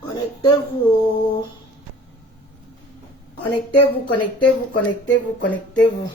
Connectez-vous. Connectez-vous, connectez-vous, connectez-vous, connectez-vous.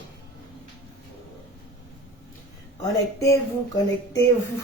Connectez-vous, connectez-vous.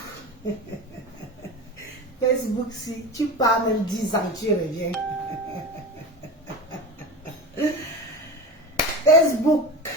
Facebook, si tu pars même 10 ans, tu reviens. Facebook,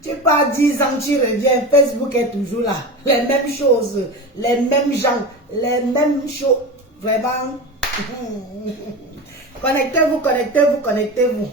tu pars 10 ans, tu reviens. Facebook est toujours là. Les mêmes choses, les mêmes gens, les mêmes choses. Vraiment. Connectez-vous, connectez-vous, connectez-vous.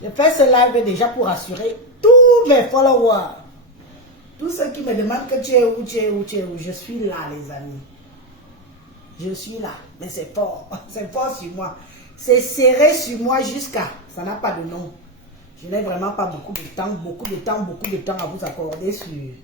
Je fais ce live déjà pour assurer tous mes followers. Tous ceux qui me demandent que tu es où, tu es où, tu es où. Je suis là, les amis. Je suis là. Mais c'est fort. C'est fort sur moi. C'est serré sur moi jusqu'à... Ça n'a pas de nom. Je n'ai vraiment pas beaucoup de temps à vous accorder sur les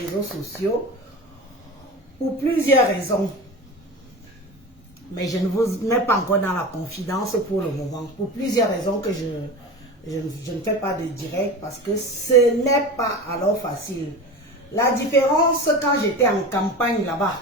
réseaux sociaux. Pour plusieurs raisons. Mais je ne vous mets pas encore dans la confidence pour le moment. Pour plusieurs raisons que je ne fais pas de direct parce que ce n'est pas alors facile. La différence quand j'étais en campagne là-bas,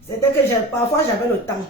c'était que parfois j'avais le temps.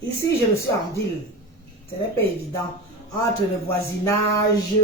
Ici, je le suis en ville. Ce n'est pas évident. Entre le voisinage,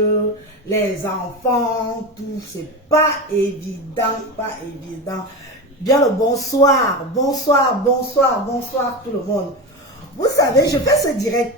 les enfants, tout, c'est pas évident, pas évident. Bien le bonsoir, bonsoir, bonsoir, bonsoir tout le monde. Vous savez, je fais ce direct.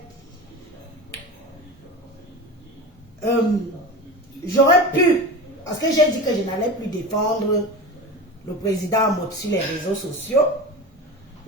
J'aurais pu, parce que j'ai dit que je n'allais plus défendre le président Amot sur les réseaux sociaux.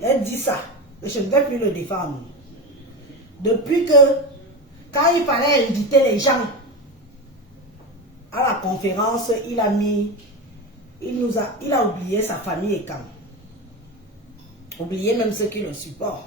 J'ai dit ça, que je ne vais plus le défendre. Depuis que, quand il fallait inviter les gens à la conférence, il a oublié sa famille et quand. Oublié même ceux qui le supportent.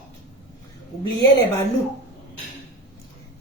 Oublié les banous.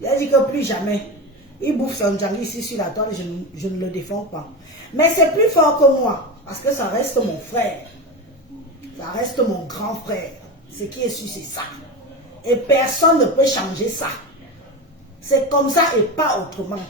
Il a dit que plus jamais. Il bouffe son djangui ici sur la toile, je ne le défends pas. Mais c'est plus fort que moi, parce que ça reste mon frère. Ça reste mon grand frère. Ce qui est sûr, c'est ça. Et personne ne peut changer ça. C'est comme ça et pas autrement.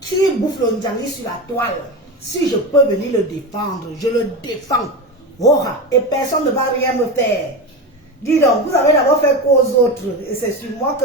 Qui bouffe le djangui sur la toile, si je peux venir le défendre, je le défends. Oh, et personne ne va rien me faire. Dis donc, vous avez d'abord fait quoi aux autres? Et c'est sur moi que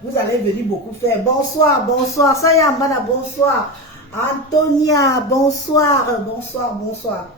vous allez venir beaucoup faire. Bonsoir, bonsoir. Sayambana, bonsoir. Antonia, bonsoir, bonsoir, bonsoir.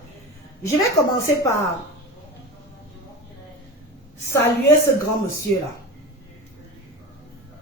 Je vais commencer par saluer ce grand monsieur-là.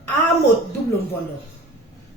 Amot Double Mvondo.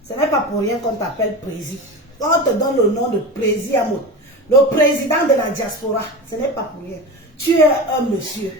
Ce n'est pas pour rien qu'on t'appelle Prési. On te donne le nom de Prési Amot. Le président de la diaspora. Ce n'est pas pour rien. Tu es un monsieur.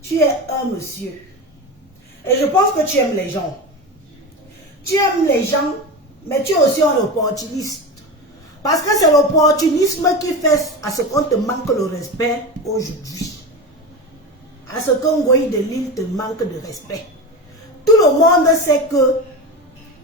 Tu es un monsieur. Et je pense que tu aimes les gens. Tu aimes les gens, mais tu es aussi un opportuniste. Parce que c'est l'opportunisme qui fait à ce qu'on te manque le respect aujourd'hui. À ce qu'un goy de l'île te manque de respect. Tout le monde sait que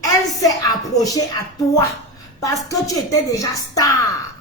elle s'est approchée à toi parce que tu étais déjà star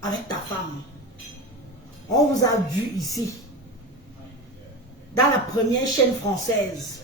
avec ta femme. On vous a vu ici. Dans la première chaîne française,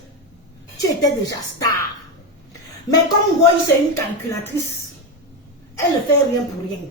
tu étais déjà star. Mais comme Goy, c'est une calculatrice, elle ne fait rien pour rien.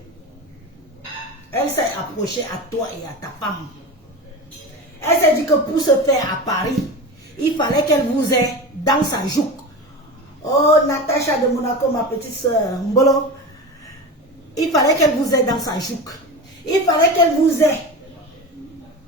Elle s'est approchée à toi et à ta femme. Elle s'est dit que pour se faire à Paris, il fallait qu'elle vous ait dans sa joue. Oh, Natacha de Monaco, ma petite soeur, Mbolo. Il fallait qu'elle vous ait dans sa joue. Il fallait qu'elle vous ait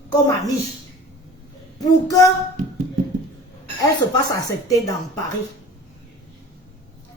comme amie. Pour que elle se fasse accepter dans Paris.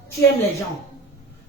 Tu aimes les gens.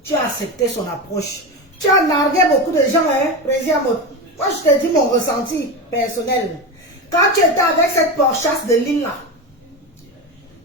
Tu as accepté son approche. Tu as nargué beaucoup de gens, hein, Président. Moi, je te dis mon ressenti personnel. Quand tu étais avec cette porchasse de l'île là,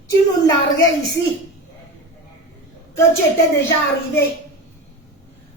tu nous narguais ici. Que tu étais déjà arrivé.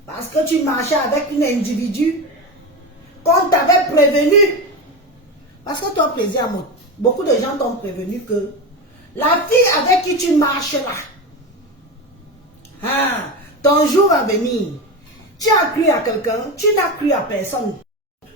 Parce que tu marchais avec un individu qu'on t'avait prévenu. Parce que toi, Président, beaucoup de gens t'ont prévenu que la fille avec qui tu marches là, ton jour va venir. Tu as cru à quelqu'un, tu n'as cru à personne.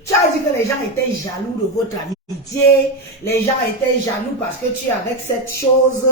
Tu as dit que les gens étaient jaloux de votre amitié, les gens étaient jaloux parce que tu es avec cette chose,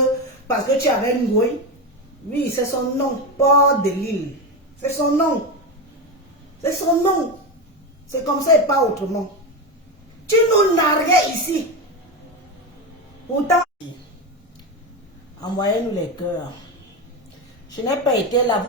parce que tu avais une goy. Oui, c'est son nom, Port de l'île. C'est son nom. C'est son nom. C'est comme ça et pas autrement. Tu nous narguais ici. Pourtant, envoyez-nous les cœurs. Je n'ai pas été là.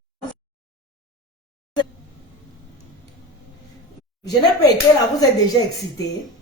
Je n'ai pas été là, vous êtes déjà excité.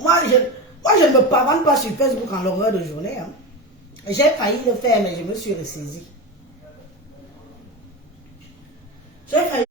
Moi, je ne me pavane pas sur Facebook en longueur de journée. Hein. J'ai failli le faire, mais je me suis ressaisie. J'ai failli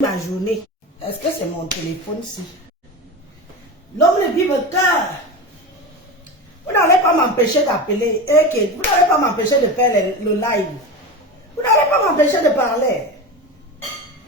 la journée. Est-ce que c'est mon téléphone-ci? L'homme ne vive cœur. Vous n'allez pas m'empêcher d'appeler. Okay. Vous n'allez pas m'empêcher de faire le live. Vous n'allez pas m'empêcher de parler.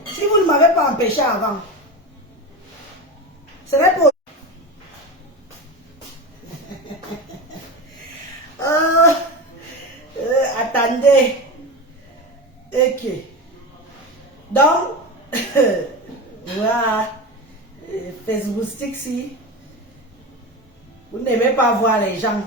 Si vous ne m'avez pas empêché avant, ce n'est pas... Attendez. Ok. Donc, voilà. Facebook si vous n'aimez pas voir les gens.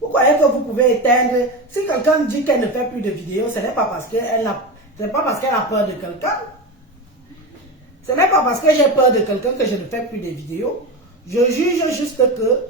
Vous croyez que vous pouvez éteindre. Si quelqu'un dit qu'elle ne fait plus de vidéos, ce n'est pas parce qu'elle a peur de quelqu'un. Ce n'est pas parce que j'ai peur de quelqu'un que je ne fais plus de vidéos. Je juge juste que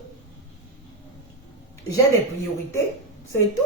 j'ai des priorités. C'est tout.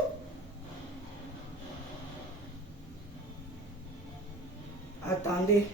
Attendez.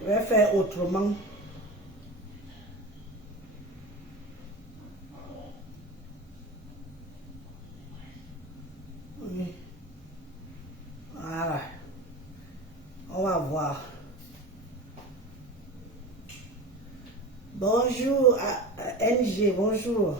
Je vais faire autrement. Oui. Voilà. On va voir. Bonjour NG, bonjour.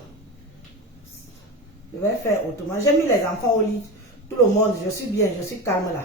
Je vais faire autrement. J'ai mis les enfants au lit. Tout le monde, je suis bien, je suis calme là.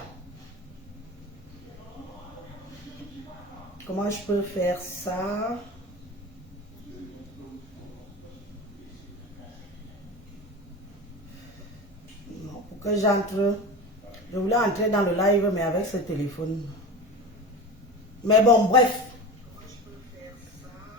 Comment je peux faire ça? Non, pour que j'entre. Je voulais entrer dans le live, mais avec ce téléphone. Mais bon, bref.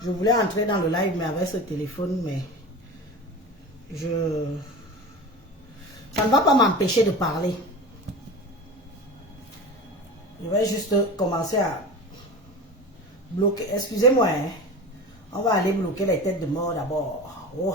Je voulais entrer dans le live, mais avec ce téléphone, mais ça ne va pas m'empêcher de parler. Je vais juste commencer à bloquer. Excusez-moi, hein. On va aller bloquer les têtes de mort d'abord. Oh,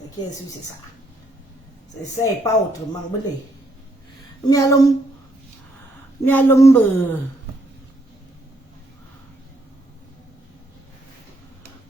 c'est qui est sûr, c'est ça. C'est ça et pas autrement. Mialom. Mialom.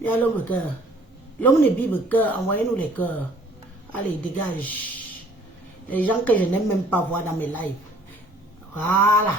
Mialom cœur. L'homme ne bible cœur. Envoyez-nous les cœurs. Allez, dégage. Les gens que je n'aime même pas voir dans mes lives. Voilà.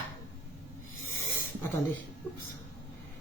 Attendez. Oups.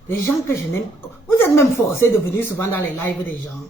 Les gens que je n'aime pas. Vous êtes même forcés de venir souvent dans les lives des gens.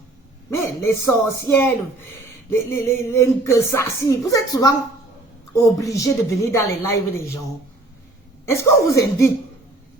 Mais les sorcières, les nkesassi, vous êtes souvent obligés de venir dans les lives des gens. Est-ce qu'on vous invite?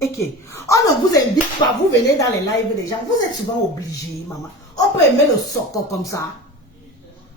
Ok. On ne vous invite pas, vous venez dans les lives des gens. Vous êtes souvent obligés, maman. On peut aimer le soccer comme ça.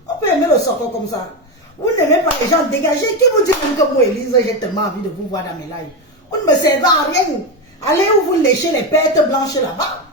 On peut aimer le soccer comme ça. Vous n'aimez pas les gens dégagés. Qui vous dit que moi, Elise, j'ai tellement envie de vous voir dans mes lives? Vous ne me servez à rien. Allez où vous léchez les pertes blanches là-bas.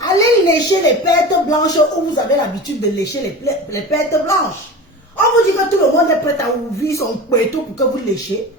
Allez lécher les pertes blanches où vous avez l'habitude de lécher les pertes blanches. On vous dit que tout le monde est prêt à ouvrir son couteau pour que vous léchez.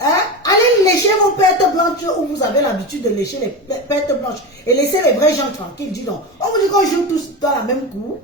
Hein? Allez lécher vos pertes blanches où vous avez l'habitude de lécher les pertes blanches. Et laissez les vrais gens tranquilles. Dis donc. On vous dit qu'on joue tous dans la même cour.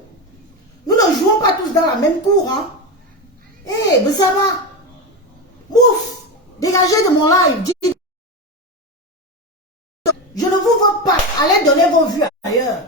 Nous ne jouons pas tous dans la même cour. Hein? Eh, mais ça va. Ouf. Dégagez de mon live. Je ne vous vois pas. Allez donner vos vues ailleurs.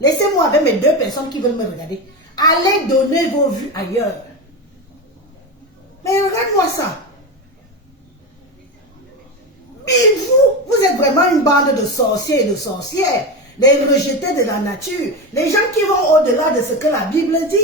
Laissez-moi avec mes 2 personnes qui veulent me regarder. Allez donner vos vues ailleurs. Mais regarde-moi ça. Et vous êtes vraiment une bande de sorciers et de sorcières. Les rejetés de la nature. Les gens qui vont au-delà de ce que la Bible dit.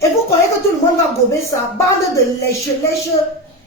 Et vous croyez que tout le monde va gober ça? Bande de lèche-lèche.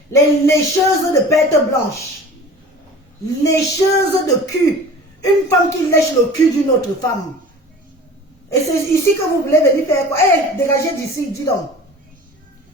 Les lécheuses de pertes blanches. Lécheuse de cul. Une femme qui lèche le cul d'une autre femme. Et c'est ici que vous voulez venir faire quoi? Eh, dégagez d'ici, dis donc.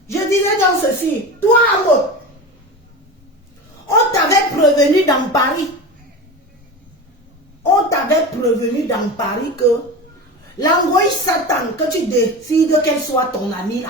Je disais dans ceci. Toi, Amo, on t'avait prévenu dans Paris. On t'avait prévenu dans Paris que l'angoisse Satan, que tu décides qu'elle soit ton amie là.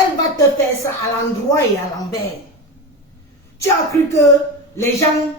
elle va te faire ça à l'endroit et à l'envers. Tu as cru que les gens,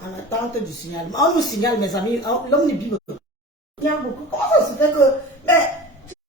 en attente du signalement, on nous signale, mes amis, l'homme n'est plus beaucoup. Comment ça se fait que... Mais,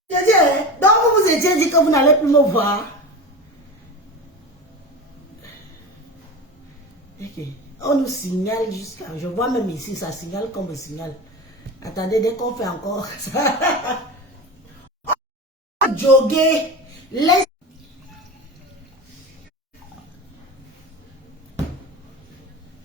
je dis, hein, donc vous vous étiez dit que vous n'allez plus me voir. Ok. On nous signale jusqu'à... Je vois même ici, ça signale comme un signal. Attendez, dès qu'on fait encore ça... Jogger les...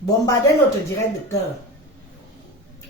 Bombarder notre direct de cœur.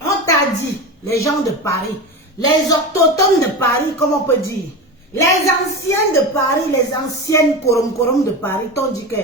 On t'a dit, les gens de Paris, les autochtones de Paris, comme on peut dire, les anciens de Paris, les anciennes korom de Paris, t'ont dit que...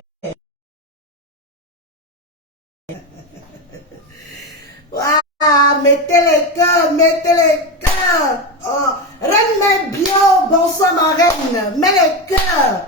Ah, mettez les cœurs, mettez les cœurs. Oh, reine Bio, bonsoir ma reine, mets les cœurs.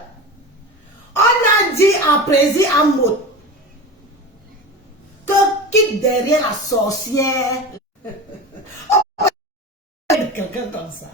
On a dit à Prési Amout que quitte derrière la sorcière. On peut de quelqu'un comme ça.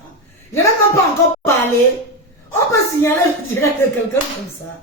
Je n'ai même pas encore parlé. On peut signaler le direct de quelqu'un comme ça.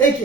Ok.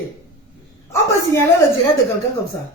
On peut signaler le direct de quelqu'un comme ça.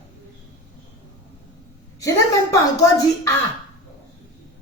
Je n'ai même pas encore dit ah.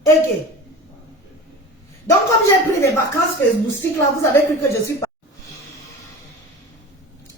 Ok. Donc comme j'ai pris des vacances Facebook là, vous avez cru que je suis pas.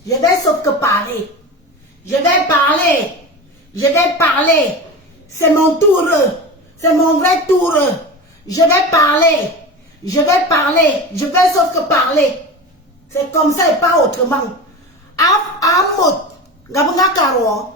Je vais sauf que parler. Je vais parler. Je vais parler. C'est mon tour. C'est mon vrai tour. Je vais parler. Je vais parler. Je vais sauf que parler. C'est comme ça et pas autrement. Amot. Gabunga Karo.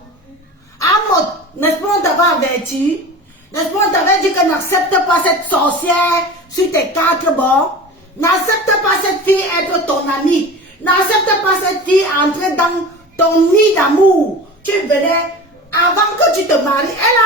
Amot. N'est-ce pas on t'avait averti? N'est-ce pas on t'avait dit que n'accepte pas cette sorcière sur tes 4 bords? N'accepte pas cette fille être ton amie. N'accepte pas cette fille entrer dans ton nid d'amour. Tu venais, avant que tu te maries, elle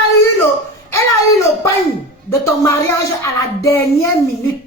a eu le pain de ton mariage à la dernière minute.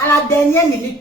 À la dernière minute.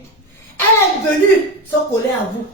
Elle est venue se coller à vous.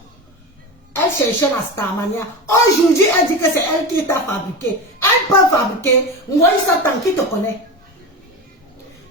Elle cherchait la Starmania. Aujourd'hui, elle dit que c'est elle qui t'a fabriqué. Elle peut fabriquer. Moi, Satan, qui te connaît?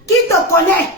Qui te connaît?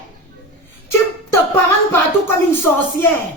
Tu te parades partout comme une sorcière.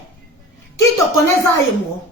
Qui te connaît, Zayemo?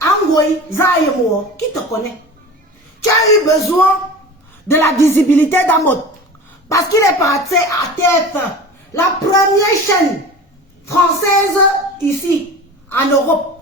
Angoy, Zayemo, qui te connaît? Tu as eu besoin de la visibilité d'Amot. Parce qu'il est parti à TF1, la première chaîne française ici, en Europe.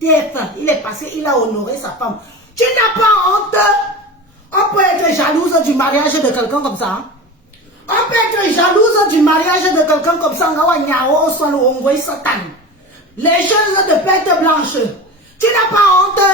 TF1, il est passé, il a honoré sa femme. Tu n'as pas honte? On peut être jalouse du mariage de quelqu'un comme ça. Hein? On peut être jalouse du mariage de quelqu'un comme ça. Les choses de pète blanche. Tu n'as pas honte?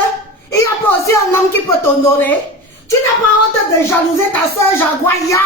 Il n'y a pas aussi un homme qui peut t'honorer. Tu n'as pas honte de jalouser ta soeur Jaguaya.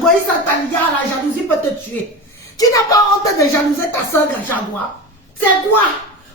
La jalousie peut te tuer. Tu n'as pas honte de jalouser ta soeur Jaguar. C'est quoi?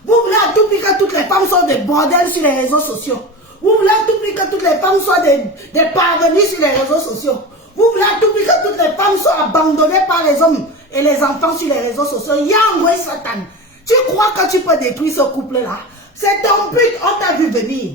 Vous voulez à tout prix que toutes les femmes soient des bordels sur les réseaux sociaux. Vous voulez à tout prix que toutes les femmes soient des parvenues sur les réseaux sociaux. Vous voulez à tout prix que toutes les femmes soient abandonnées par les hommes et les enfants sur les réseaux sociaux. Yangwe Satan. Tu crois que tu peux détruire ce couple-là? C'est ton but, on t'a vu venir.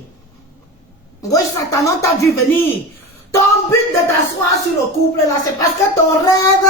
Oui, Satan, on t'a vu venir. Ton but de t'asseoir sur le couple-là, c'est parce que ton rêve,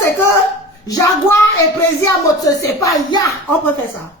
c'est que Jaguar et Prési Amout se séparent. On peut faire ça.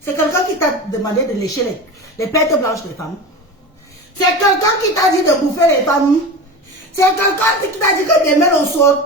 C'est quelqu'un qui t'a demandé de lécher les pêtes blanches des femmes. C'est quelqu'un qui t'a dit de bouffer les femmes. C'est quelqu'un qui t'a dit que d'aimer le sol.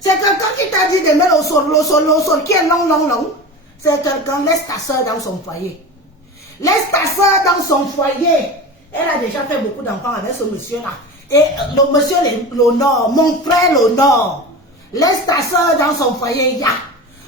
C'est quelqu'un qui t'a dit d'aimer le sol qui est long. C'est quelqu'un, laisse ta soeur dans son foyer. Laisse ta soeur dans son foyer. Elle a déjà fait beaucoup d'enfants avec ce monsieur-là. Et le monsieur l'honore, mon frère l'honore. Laisse ta soeur dans son foyer,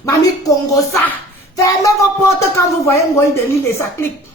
Mamie Congo ça. Fermez vos portes quand vous voyez Ngoï de l'île et ça clique.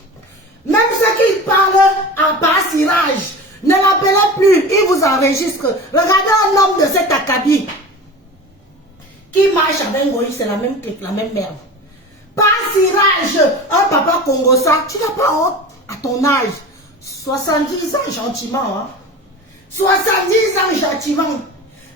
Même ceux qui parlent à passirage, ne l'appelez plus, il vous enregistre. Regardez un homme de cet acabit qui marche avec Ngoï, c'est la même clique, la même merde. Passirage, un papa Congo ça, tu n'as pas honte à ton âge. 70 ans gentiment, hein. 70 ans gentiment.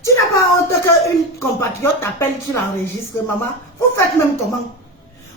Tu n'as pas honte qu'une compatriote t'appelle, tu l'enregistres, maman. Vous faites même comment?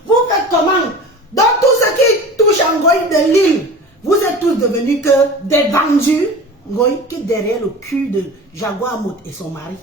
Vous faites comment? Dans tout ce qui touche à Ngoï de l'île, vous êtes tous devenus que des vendus. Ngoï qui est derrière le cul de Jaguar Amout et son mari.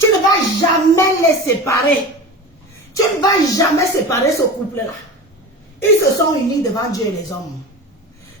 Tu ne vas jamais les séparer. Tu ne vas jamais séparer ce couple-là. Ils se sont unis devant Dieu et les hommes.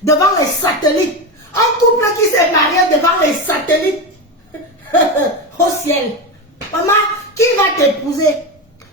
Devant les satellites. Un couple qui s'est marié devant les satellites. Au ciel. Maman, qui va t'épouser?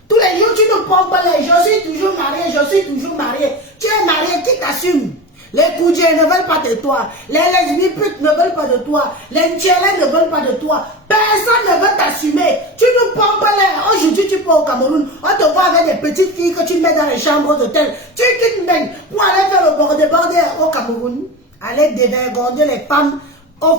Tous les jours, tu ne prends pas les. Je suis toujours marié, je suis toujours marié. Tu es marié, qui t'assume? Les coudiers ne veulent pas de toi. Les lesbiennes putes ne veulent pas de toi. Les tchélés ne veulent pas de toi. Personne ne veut t'assumer. Tu ne prends pas les. Aujourd'hui, tu pars au Cameroun. On te voit avec des petites filles que tu mets dans les chambres d'hôtel. Tu quittes même pour aller faire le bordel au Cameroun. Aller dévergonder les femmes au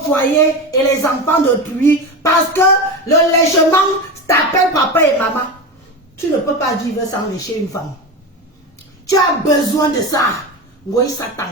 foyer et les enfants d'autrui. Parce que le lèchement t'appelle papa et maman. Tu ne peux pas vivre sans lécher une femme. Tu as besoin de ça. Oui, Satan.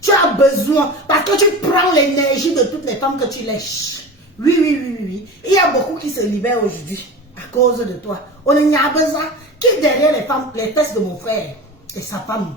Tu as besoin, parce que tu prends l'énergie de toutes les femmes que tu lèches. Oui, oui, oui, oui, oui. Il y a beaucoup qui se libèrent aujourd'hui à cause de toi. On n'y a besoin. Qui est derrière les femmes, les fesses de mon frère et sa femme?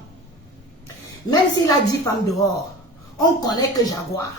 Même s'il a 10 femmes dehors, on connaît que Jaguar.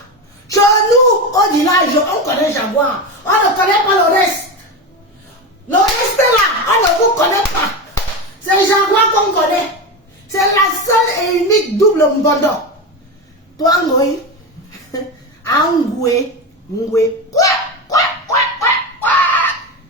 Chez nous, au village, on connaît Jaguar. On ne connaît pas le reste. Le reste là, on ne vous connaît pas. C'est Jaguar qu'on connaît. C'est la seule et unique double mbondo. Toi, moi, Angoué, Ngoué,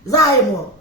Zaïmo,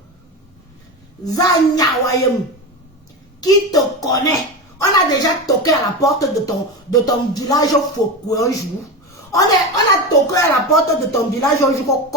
Zanyawayem, qui te connaît? On a déjà toqué à la porte de ton village au Foucault un jour. On a toqué à la porte de ton village un jour.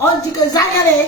On dit que Zayale,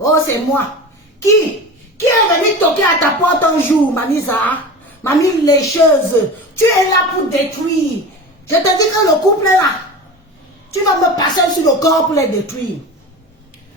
oh c'est moi. Qui est venu toquer à ta porte un jour, mamie Zah? Mamie lécheuse, tu es là pour détruire. Je te dis que le couple est là. Tu vas me passer sur le corps pour les détruire.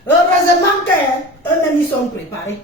Heureusement qu'eux-mêmes ils sont préparés.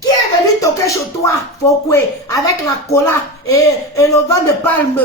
Qui est venu toquer chez toi, Fokwe, avec la cola et le vent de palme?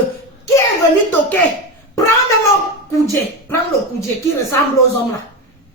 Qui est venu toquer? Prends mon koudje. Prends le koudje qui ressemble aux hommes là.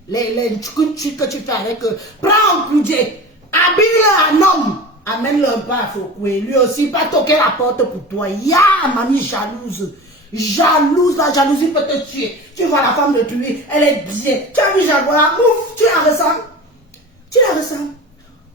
Les tchoukou que tu fais avec eux. Prends un koudje. Habille-le en homme. Amène-le pas à Fokwe. Lui aussi, pas toquer la porte pour toi. Ya, mamie jalouse. Jalouse, la jalousie peut te tuer. Tu vois la femme de tuer, elle est bien. Tu as vu Jaguar, ouf, tu la ressens. Tu la ressens.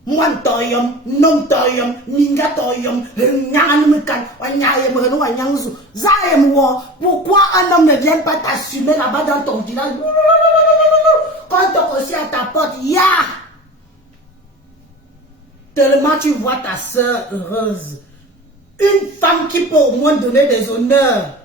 Moi, toyom, nom toyom, ninga toyom, nyanganumekan, wanyayem, renou, wanyangzu. Zaem, pourquoi un homme ne vient pas t'assumer là-bas dans ton village? Quand on toque aussi à ta porte, ya! Tellement tu vois ta soeur heureuse. Une femme qui peut au moins donner des honneurs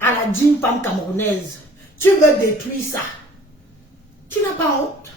à la digne femme camerounaise. Tu veux détruire ça. Tu n'as pas honte.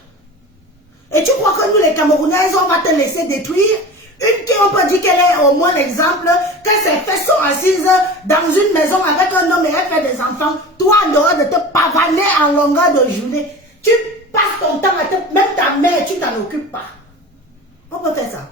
Et tu crois que nous les Camerounaises, on va te laisser détruire? Une qui on peut dire qu'elle est au moins l'exemple, que ses fesses sont assises dans une maison avec un homme et elle fait des enfants. Toi, en dehors de te pavaner en longueur de journée, tu passes ton temps à te... Même ta mère, tu t'en occupes pas. On peut faire ça.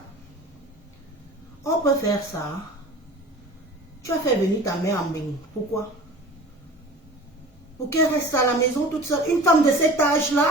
On peut faire ça. Tu as fait venir ta mère en Bénin. Pourquoi? Pour qu'elle reste à la maison toute seule. Une femme de cet âge-là,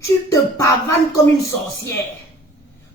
tu te pavanes comme une sorcière.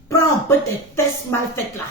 Prends un peu tes fesses mal faites là.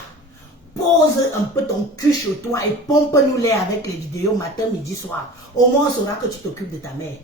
Pose un peu ton cul sur toi et pompe-nous-les avec les vidéos matin, midi, soir. Au moins on saura que tu t'occupes de ta mère.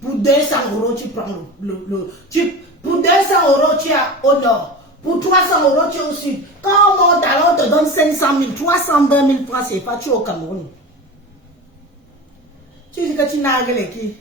Pour 200 €, tu prends pour 200 €, tu es au nord. Pour 300 €, tu es au sud. Quand on monte alors, on te donne 500 000, 320 000 francs, c'est pas tu es au Cameroun. Tu dis que tu nagues les qui?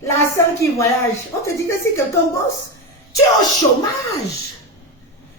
La seule qui voyage, on te dit que si quelqu'un bosse, tu es au chômage.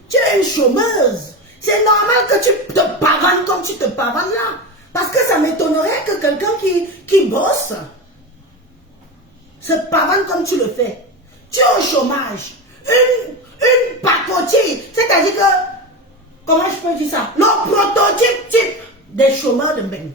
Tu es une chômeuse. C'est normal que tu te pavanes comme tu te pavanes là. Parce que ça m'étonnerait que quelqu'un qui bosse se pavane comme tu le fais. Tu es au chômage. Une pacotier, c'est-à-dire que, comment je peux dire ça? Le prototype des chômeurs de Bénin.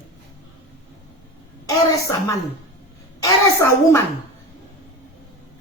RSA man, RSA woman.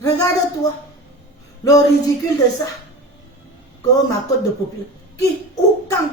Regarde-toi, le ridicule de ça, comme ma cote de population. Qui, où, quand,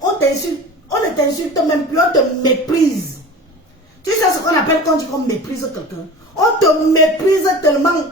on t'insulte, on ne t'insulte même plus, on te méprise. Tu sais ce qu'on appelle quand on méprise quelqu'un? On te méprise tellement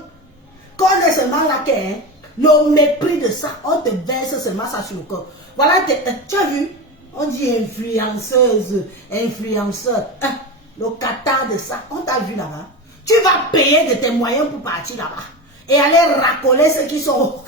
qu'on est seulement là qu'un. Le mépris de ça, on te verse seulement ça sur le corps. Voilà, tu as vu? On dit influenceuse, influenceur. Hein? Le catar de ça, on t'a vu là-bas. Tu vas payer de tes moyens pour partir là-bas. Et aller racoler ceux qui sont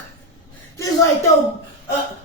Ils ont été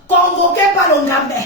convoqués par le Ngambé,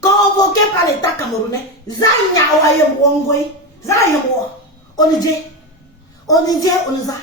convoqués par l'État camerounais. On est dit, on nous a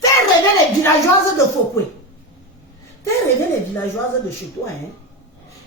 fait rêver les villageoises de Fokwe. Fais rêver les villageoises de chez toi. Hein?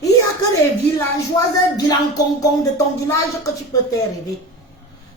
Il n'y a que les villageoises bilan-concon de ton village que tu peux faire rêver.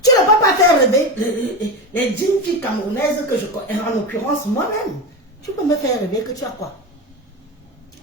Tu ne peux pas faire rêver les dignes filles camerounaises que je connais, en l'occurrence moi-même. Tu peux me faire rêver que tu as quoi?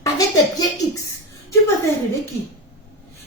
Avec tes pieds X, tu peux faire rêver qui?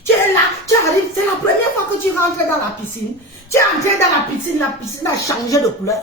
Tu es là, tu arrives, c'est la première fois que tu rentres dans la piscine. Tu es entré dans la piscine a changé de couleur.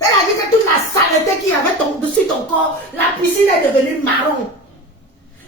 Elle a dit que toute la saleté qu'il y avait dessus ton corps, la piscine est devenue marron.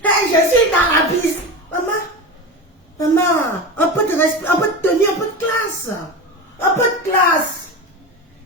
Hey, je suis dans la piscine. Maman, un peu de respect, un peu de tenue, un peu de classe. Un peu de classe.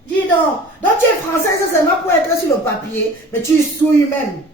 Dis donc. Donc tu es française seulement pour être sur le papier, mais tu souilles même.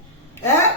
Hein?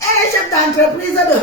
Elle est chef d'entreprise de...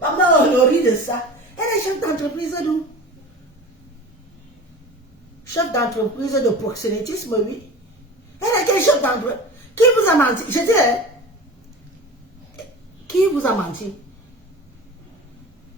Maman, on rit de ça. Elle est chef d'entreprise d'où? Chef d'entreprise de proxénétisme, oui. Elle est quel chef d'entreprise? Qui vous a menti? Je dis, hein? Qui vous a menti?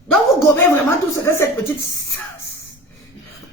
Donc vous gobez vraiment tout ce que cette petite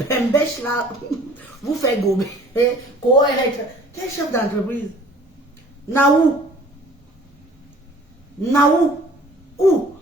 pembèche là vous fait gober. Quel chef d'entreprise? Naou? Où?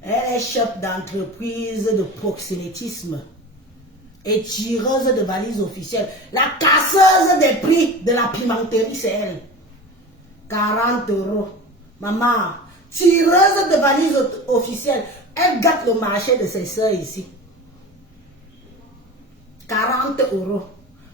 Elle est chef d'entreprise de proxénétisme et tireuse de valises officielles. La casseuse des prix de la pimenterie, c'est elle. 40 €. Maman, tireuse de valises officielles. Elle gâte le marché de ses soeurs ici. 40 €.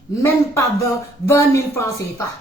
Même pas 20 000 francs CFA.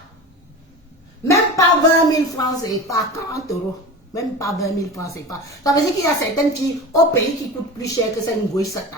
Même pas 20 000 francs CFA. 40 €. Même pas 20 000 francs CFA. Ça veut dire qu'il y a certaines filles au pays qui coûtent plus cher que cette Ngoï Satan.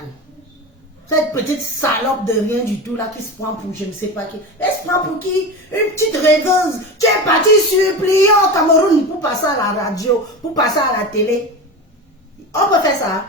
Cette petite salope de rien du tout là qui se prend pour je ne sais pas qui. Elle se prend pour qui? Une petite rêveuse qui est partie supplier au Cameroun pour passer à la radio, pour passer à la télé. On peut faire ça.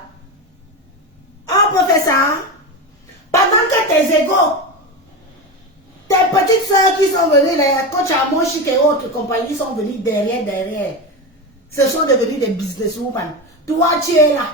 On peut faire ça. Pendant que tes égaux, tes petites soeurs qui sont venues, les coachs à Monchique et autres compagnies sont venues derrière. Ce sont devenus des businesswomen. Toi, tu es là.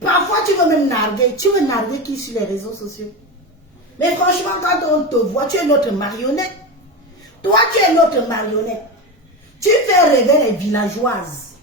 Parfois, tu veux même narguer. Tu veux narguer qui sur les réseaux sociaux? Mais franchement, quand on te voit, tu es notre marionnette. Toi, tu es notre marionnette. Tu fais rêver les villageoises.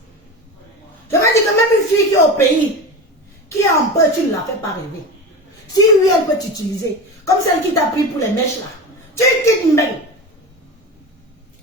Je veux dire que même une fille qui est au pays, qui est en peu, tu ne la fais pas rêver. Si lui, elle peut t'utiliser, comme celle qui t'a pris pour les mèches là, tu quittes même.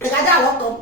Regardez alors comme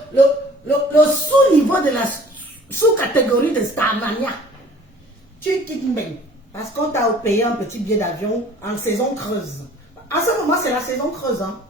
le sous-niveau de la sous-catégorie de Starmania. Tu quittes même. Parce qu'on t'a payé un petit billet d'avion en saison creuse. En ce moment, c'est la saison creuse. Hein?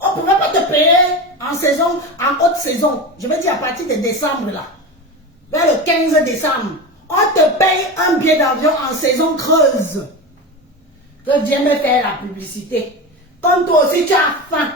On ne pouvait pas te payer en saison, en haute saison. Je veux dire à partir de décembre là. Vers le 15 décembre. On te paye un billet d'avion en saison creuse. Que viens me faire la publicité. Comme toi aussi, tu as faim.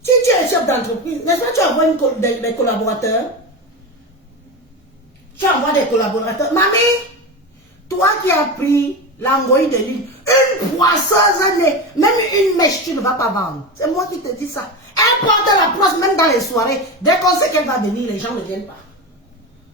Si tu es chef d'entreprise, n'est-ce pas, tu envoies des collaborateurs? Tu envoies des collaborateurs. Mamie, toi qui as pris l'angoïde de l'île, une poisseuse née, même une mèche, tu ne vas pas vendre. C'est moi qui te dis ça. Elle porte la poisse même dans les soirées. Dès qu'on sait qu'elle va venir, les gens ne viennent pas.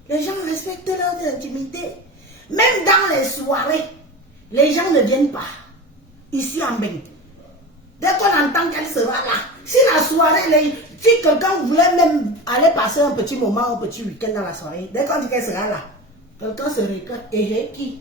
Les gens respectent leur intimité. Même dans les soirées, les gens ne viennent pas. Ici en Bénin. Dès qu'on entend qu'elle sera là, si la soirée, si quelqu'un voulait même aller passer un petit moment, un petit week-end dans la soirée, dès qu'on dit qu'elle sera là, quelqu'un se réclame. Et qui?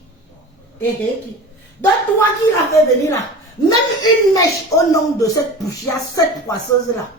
Donc toi qui l'a fait venir là, même une mèche au nom de cette poussière, cette poisseuse-là,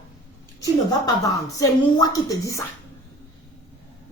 tu ne vas pas vendre. C'est moi qui te dis ça.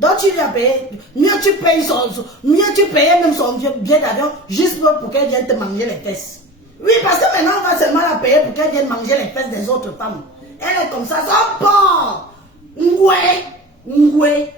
Donc tu lui as payé, mieux tu payais même son billet d'avion juste pour qu'elle vienne te manger les fesses. Oui, parce que maintenant on va seulement la payer pour qu'elle vienne manger les fesses des autres femmes. Elle est comme ça, son porc. Ngoué.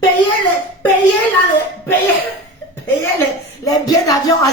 Payez les billets d'avion à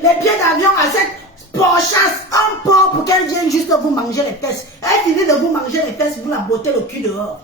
les billets d'avion à cette porchasse, un porc pour qu'elle vienne juste vous manger les fesses. Elle finit de vous manger les fesses, vous la bottez le cul dehors.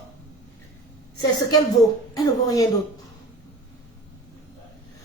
C'est ce qu'elle vaut. Elle ne vaut rien d'autre.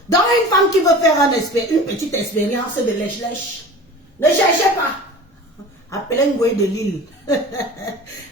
Donc, une femme qui veut faire une petite expérience de lèche-lèche, ne cherchez pas. Appelez une bouée de Lille.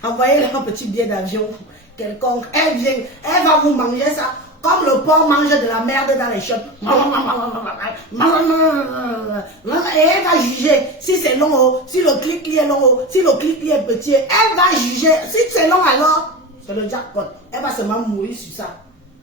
Envoyez-leur un petit billet d'avion quelconque. Elle vient, elle va vous manger ça comme le porc mange de la merde dans les shops. Et elle va juger si c'est long, si le clic est long, si le clic est petit. Elle va juger. Si c'est long alors, c'est le jackpot. Elle va seulement mourir sur ça.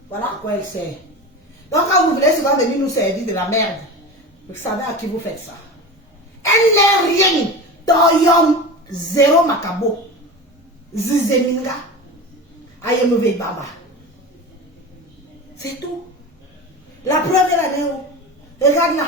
Voilà à quoi elle sert. Donc quand vous voulez souvent venir nous servir de la merde, vous savez à qui vous faites ça. Elle n'est rien. Toyom, zéro macabo. Zizeminga. Ayemove baba. C'est tout. La preuve est l'année où. Regarde là.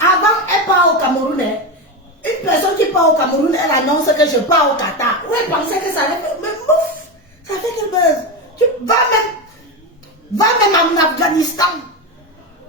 Avant, elle part au Cameroun. Une personne qui part au Cameroun, elle annonce que je pars au Qatar. Où elle pensait que ça allait faire. Mais mouf, ça fait quel buzz. Tu va même en Afghanistan.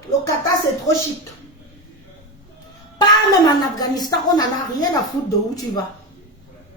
Le Qatar, c'est trop chic. Pas même en Afghanistan, on n'en a rien à foutre de où tu vas.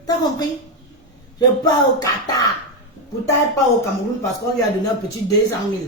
T'as compris? Je pars au Qatar. Pourtant, elle part au Cameroun parce qu'on lui a donné un petit 200 000.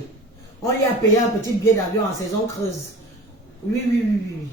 On lui a payé un petit billet d'avion en saison creuse. Oui.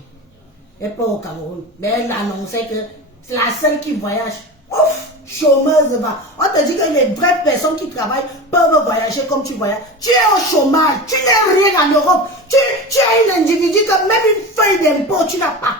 Elle part au Cameroun. Mais elle annonçait que c'est la seule qui voyage. Ouf, chômeuse va. On te dit que les vraies personnes qui travaillent peuvent voyager comme tu voyages. Tu es au chômage, tu n'es rien en Europe. Tu es un individu que même une feuille d'impôt, tu n'as pas.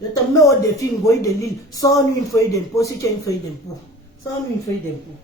Je te mets au défi, une feuille de Lille. Sors-nous une feuille d'impôt si tu as une feuille d'impôt. Sors-nous une feuille d'impôt.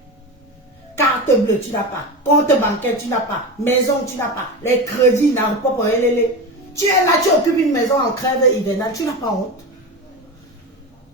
Carte bleue, tu n'as pas. Compte bancaire, tu n'as pas. Maison, tu n'as pas. Les crédits, n'ont pas pour les. Tu es là, tu occupes une maison en crève hivernale, tu n'as pas honte.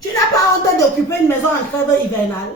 Tu n'as pas honte d'occuper une maison en crève hivernale.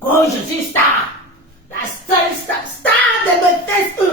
Oh, je suis star. La seule star de BTS 1.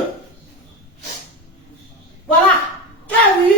Voilà. Tu as vu?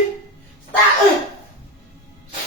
Star 1.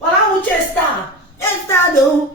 Voilà où tu es star. Et star de où?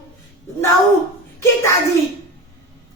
Naou. Qui t'a dit?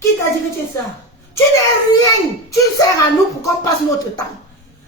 Qui t'a dit que tu es ça? Tu n'es rien. Tu sers à nous pour qu'on passe notre temps.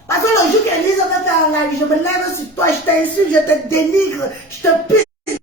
Parce que le jour qu'Élise va faire un live, je me lève sur toi, je t'insulte, je te dénigre, je te pisse.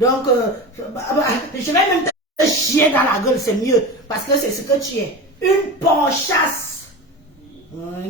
Donc, je vais même te chier dans la gueule, c'est mieux. Parce que c'est ce que tu es. Une ponchasse. On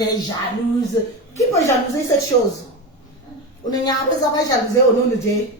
est jalouse. Qui peut jalouser cette chose? On n'est pas jalouser au nom de Dieu.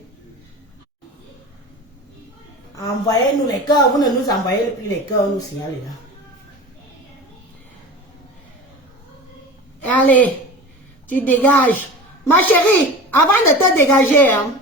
Envoyez-nous les cœurs, vous ne nous envoyez plus les cœurs, nous signalez là. Et allez, tu dégages. Ma chérie, avant de te dégager, hein,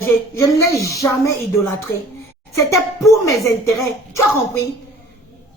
je ne l'ai jamais idolâtré. C'était pour mes intérêts. Tu as compris?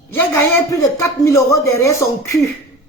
J'ai gagné plus de 4 000 € derrière son cul.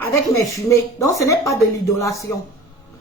Avec mes fumées. Donc ce n'est pas de l'idolation.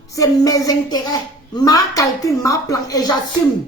C'est mes intérêts. Ma calcul, ma plan, et j'assume.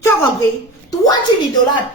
Tu as compris? Toi, tu l'idolâtres.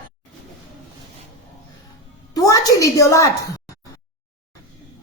Toi, tu l'idolâtres.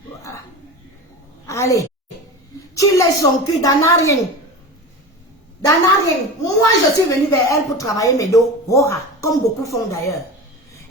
Voilà. Allez. Tu laisses son cul dans rien. Dans rien. Moi, je suis venu vers elle pour travailler mes dos. Comme beaucoup font d'ailleurs.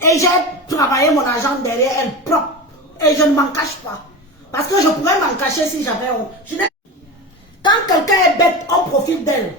Et j'ai travaillé mon argent derrière elle propre. Et je ne m'en cache pas. Parce que je pourrais m'en cacher si j'avais honte. Quand quelqu'un est bête, on profite d'elle.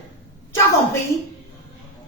Tu as compris?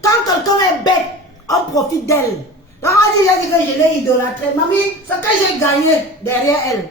Quand quelqu'un est bête, on profite d'elle. Donc on dit que je l'ai idolâtrée. Mamie, ce que j'ai gagné derrière elle.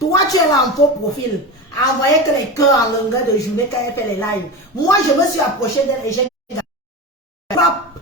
Toi, tu es là en faux profil. À envoyer que les cœurs en longueur de journée quand elle fait les lives. Moi, je me suis approché d'elle et j'ai gagné. Propre.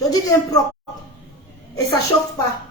Je dis bien propre. Et ça ne chauffe pas.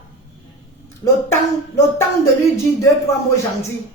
Le temps de lui dire 2-3 mots gentils.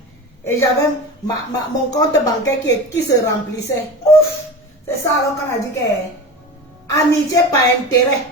Et j'avais mon compte bancaire qui se remplissait. Ouf! C'est ça alors qu'on a dit que amitié par intérêt.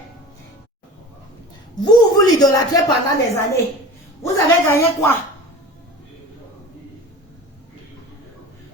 Vous l'idolâtrez pendant des années. Vous avez gagné quoi?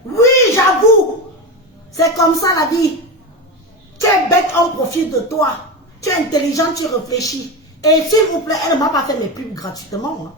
Oui, j'avoue. C'est comme ça la vie. Tu es bête, on profite de toi. Tu es intelligent, tu réfléchis. Et s'il vous plaît, elle ne m'a pas fait mes pubs gratuitement. Hein.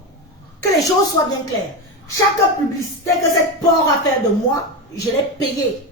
Que les choses soient bien claires. Chaque publicité que cette porc a fait de moi, je l'ai payé.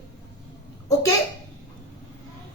Ok?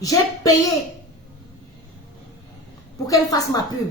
J'ai payé pour qu'elle fasse ma pub.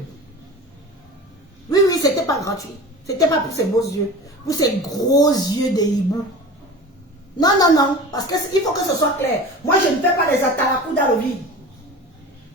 Oui, c'était pas gratuit. C'était pas pour ses beaux yeux. Pour ses gros yeux de hibou. Non. Parce qu'il faut que ce soit clair. Moi, je ne fais pas des atalakou dans le vide.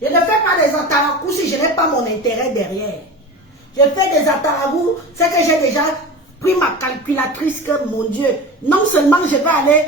Je ne fais pas des atarakou si je n'ai pas mon intérêt derrière. Je fais des atarakou, c'est que j'ai déjà pris ma calculatrice que, mon Dieu, non seulement je vais aller,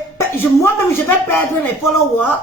moi-même je vais perdre les followers,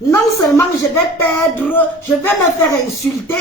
non seulement je vais perdre, je vais me faire insulter,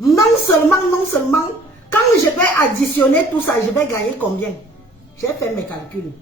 non seulement, quand je vais additionner tout ça, je vais gagner combien? J'ai fait mes calculs.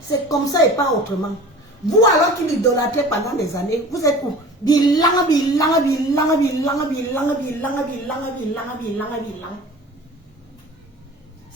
C'est comme ça et pas autrement. Vous alors qui l'idolâtrez pendant des années, vous êtes où? Bilang.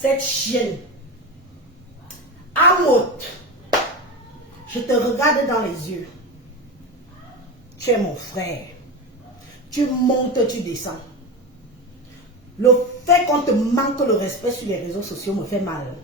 Cette chienne. Amote. Je te regarde dans les yeux. Tu es mon frère. Tu montes, tu descends. Le fait qu'on te manque le respect sur les réseaux sociaux me fait mal.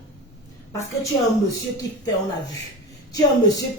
Parce que tu es un monsieur qui fait, on a vu. Tu es un monsieur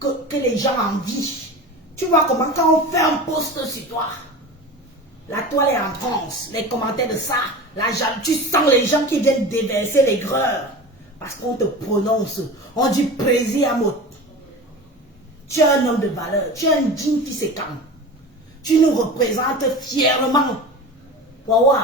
que les gens envient. Tu vois comment quand on fait un post sur toi, la toile est en transe, les commentaires de ça, tu sens les gens qui viennent déverser l'aigreur. Parce qu'on te prononce, on dit Prési Amot. Tu es un homme de valeur, tu es un digne qui s'écante. Tu nous représentes fièrement. Waouh.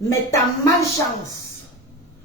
Mais ta malchance,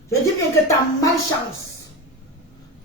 je dis bien que ta malchance,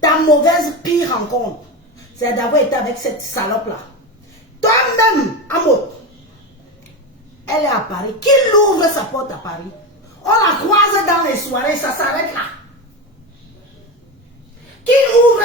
ta mauvaise pire rencontre, c'est d'avoir été avec cette salope-là. Toi-même, Amot, elle est à Paris. Qui l'ouvre sa porte à Paris? On la croise dans les soirées, ça s'arrête là. Qui ouvre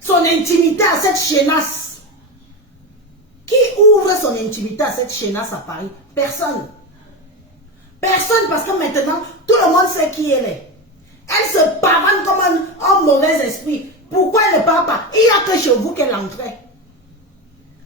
son intimité à cette chénasse? Qui ouvre son intimité à cette chénasse à Paris? Personne. Personne, parce que maintenant, tout le monde sait qui elle est. Elle se pavane comme un mauvais esprit. Pourquoi elle ne parle pas? Il n'y a que chez vous qu'elle entrait.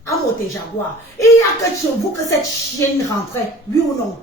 À Moté Jaguar. Il n'y a que chez vous que cette chienne rentrait. Oui ou non?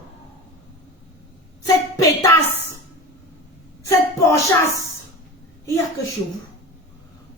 Cette pétasse. Cette porchasse. Il n'y a que chez vous.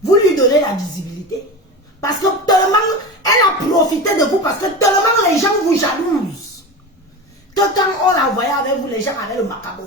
Vous lui donnez la visibilité. Parce que tellement, elle a profité de vous. Parce que tellement les gens vous jalousent. Que quand on la voyait avec vous, les gens avaient le macabre.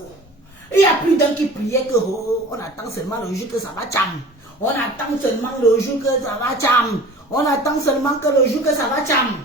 Il n'y a plus d'un qui priait que on attend seulement le jour que ça va tcham. On attend seulement le jour que ça va tcham. On attend seulement que le jour que ça va tcham.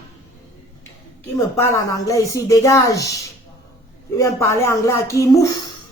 Qui me parle en anglais ici, dégage. Tu viens parler anglais à qui? Mouf.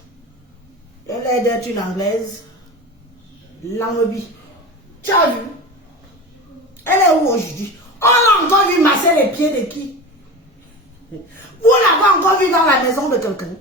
Elle est d'être une anglaise. Langue. Tu as vu? Elle est où aujourd'hui? On a encore vu masser les pieds de qui? Vous l'avez encore vu dans la maison de quelqu'un?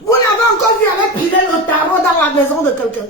Vous l'avez encore vu aller piler le tarot dans la maison de quelqu'un?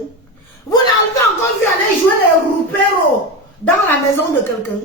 Vous l'avez encore vu aller jouer les rouperos dans la maison de quelqu'un?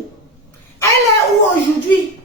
Elle est où aujourd'hui?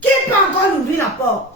Qui peut encore ouvrir la porte?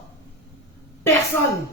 Personne.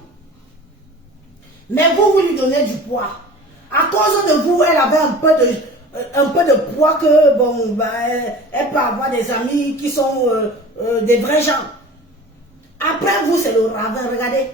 Mais vous lui donnez du poids. À cause de vous, elle avait un peu de poids que, bon, bah, elle peut avoir des amis qui sont des vrais gens. Après vous, c'est le ravin, regardez.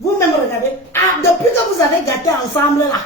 Vous-même, regardez. Ah, depuis que vous avez gâté ensemble, là,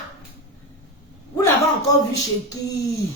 vous l'avez encore vu chez qui?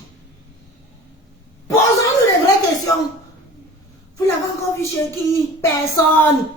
Posons-nous les vraies questions. Vous l'avez encore vu chez qui? Personne.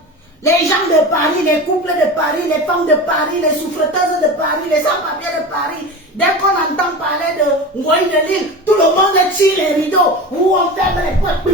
Les gens de Paris, les couples de Paris, les femmes de Paris, les souffreteuses de Paris, les sans-papiers de Paris. Dès qu'on entend parler de Ngoï de Lille, tout le monde tire les rideaux. Où on ferme les portes.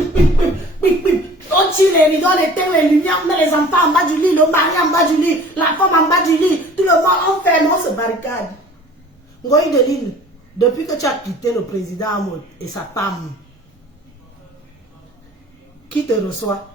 On tire les rideaux, on éteint les lumières, on met les enfants en bas du lit, le mari en bas du lit, la femme en bas du lit. Tout le monde, on ferme, on se barricade. Ngoï de Lille, depuis que tu as quitté le président Amot et sa femme, qui te reçoit?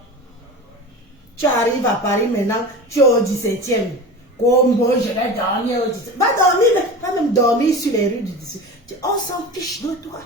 Tu arrives à Paris maintenant, tu es au 17e. Comme bon, je vais dormir au 17e. Va dormir, va même dormir sur les rues du 17e. On s'en fiche de toi.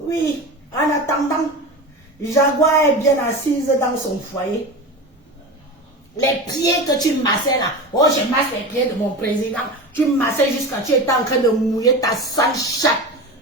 Oui, en attendant, Jaguar est bien assise dans son foyer. Les pieds que tu massais là, oh je masse les pieds de mon président. Tu massais jusqu'à tu étais en train de mouiller ta sale chatte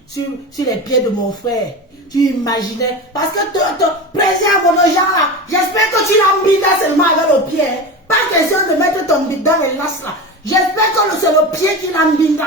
sur les pieds de mon frère. Tu imaginais, parce que ton président Monogent là, j'espère que tu l'embindas seulement avec le pied. Hein. Pas question de mettre ton bide dans les lasses là. J'espère que c'est le pied qui l'embinda.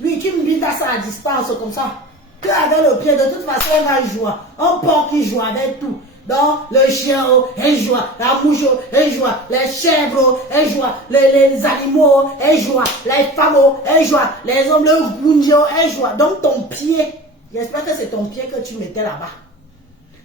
Lui qui m'binda ça à distance comme ça. Que avec le pied, de toute façon on va jouer. Un porc qui joue avec tout. Donc le chien, elle joue, la mouche, elle joue, les chèvres, elle joue, les animaux, elle joue, les femmes, elle joue, les hommes, le gunjo, elle joue. Donc ton pied. J'espère que c'est ton pied que tu mettais là-bas.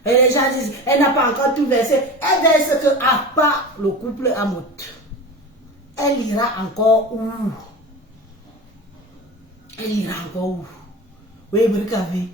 Et les gens disent, elle n'a pas encore tout versé. Elle verse que à part le couple Amot. Elle ira encore où? Elle ira encore où? Oui, Brikavé.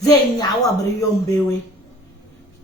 Zéniawa Briyombewe.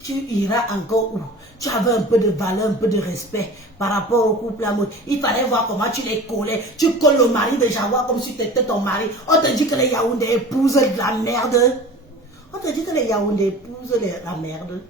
Tu iras encore où? Tu avais un peu de valeur, un peu de respect par rapport au couple Amot. Il fallait voir comment tu les collais. Tu colles le mari de Jaguar comme si tu étais ton mari. On te dit que les Yaoundé épousent de la merde. On te dit que les Yaoundé épousent la merde.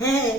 Hein?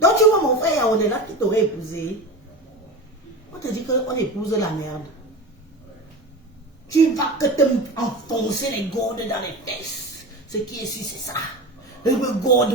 Donc tu vois mon frère Yaoundé là qui t'aurait épousé. On te dit qu'on épouse la merde. Tu vas que te enfoncer les gourdes dans les fesses. Ce qui est sûr, c'est ça. Le gourde,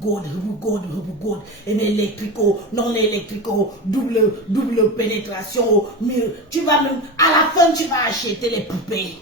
gourde, électrico, non électrico, double pénétration, mieux. Tu vas même, à la fin, tu vas acheter les poupées.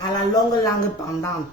À la longue langue pendante.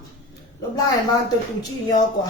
Le blanc invente tout, tu ignores quoi.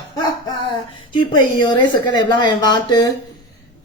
Tu peux ignorer ce que les blancs inventent.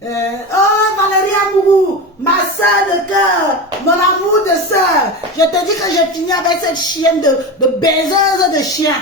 Oh Valérie Amourou, ma soeur de cœur, mon amour de soeur. Je te dis que j'ai fini avec cette chienne de baiseuse de chien.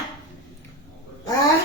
Hein?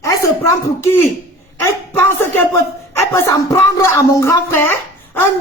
Elle se prend pour qui? Elle pense qu'elle peut s'en prendre à mon grand frère.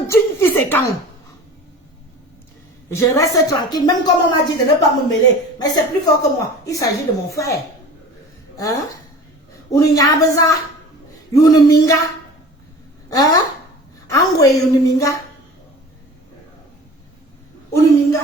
D'une fille c'est quand? Je reste tranquille, même comme on m'a dit de ne pas me mêler. Mais c'est plus fort que moi. Il s'agit de mon frère. Hein? Uninyabaza, Yunuminga. Hein? Angwe Yunuminga. Unuminga.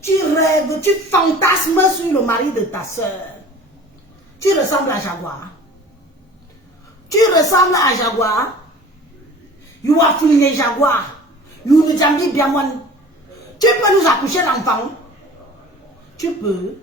Tu rêves, tu fantasmes sur le mari de ta soeur. Tu ressembles à Jaguar. Tu ressembles à Jaguar. You are fouliné Jaguar. You ne jambi bien moi. Tu peux nous accoucher l'enfant. Tu peux.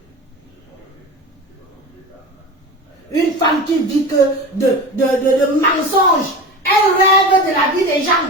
Une femme qui dit que de mensonges. Elle rêve de la vie des gens.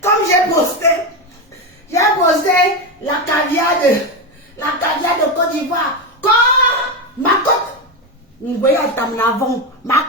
Comme j'ai posté la caviar de Côte d'Ivoire. Quand ma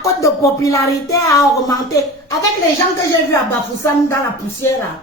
cote de popularité a augmenté avec les gens que j'ai vus à Bafoussam dans la poussière.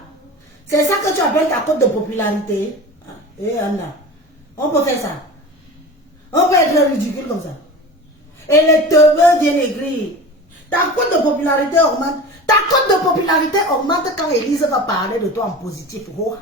C'est ça que tu appelles ta cote de popularité? Eh Anna, on peut faire ça. On peut être ridicule comme ça. Et les teubeux viennent écrire. Ta cote de popularité augmente. Ta cote de popularité augmente quand Élise va parler de toi en positif. Oh.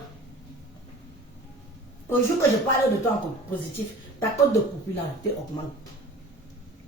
Au jour que je parle de toi en positif, ta cote de popularité augmente.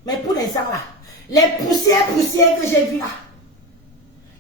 Mais pour l'instant là, les poussières que j'ai vues là,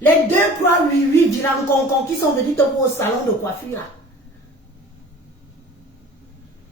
les 2 croix 8 vilancons qui sont venus te voir au salon de coiffure là,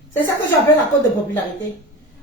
c'est ça que j'appelle la cote de popularité.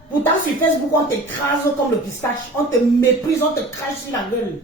Pourtant sur Facebook on t'écrase comme le pistache, on te méprise, on te crache sur la gueule.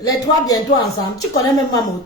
Les 3 bientôt ensemble, tu connais même Mamoud.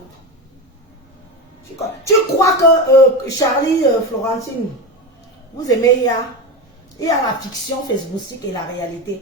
Tu crois que Charlie Florentine, vous aimez il y a la fiction facebookistique et la réalité.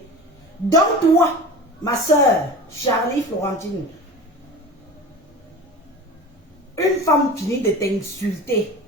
Donc toi, ma soeur, Charlie Florentine, une femme finit de t'insulter,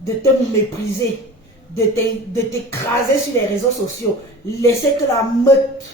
de te mépriser, de t'écraser sur les réseaux sociaux, laisser que la meute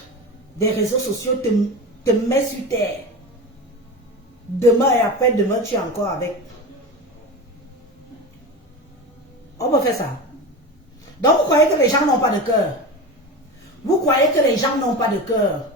des réseaux sociaux te met sur terre. Demain et après-demain, tu es encore avec. On peut faire ça. Donc vous croyez que les gens n'ont pas de cœur. Vous croyez que les gens n'ont pas de cœur.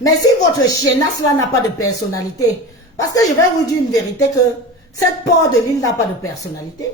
Mais si votre chiennasse là n'a pas de personnalité, parce que je vais vous dire une vérité que cette porte de l'île n'a pas de personnalité.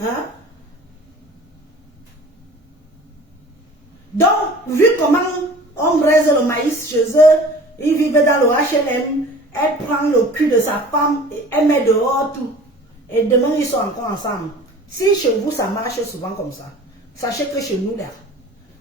Hein? Donc, vu comment on braise le maïs chez eux, ils vivent dans le HLM, elle prend le cul de sa femme et elle met dehors tout. Et demain, ils sont encore ensemble. Si chez vous, ça marche souvent comme ça, sachez que chez nous, là,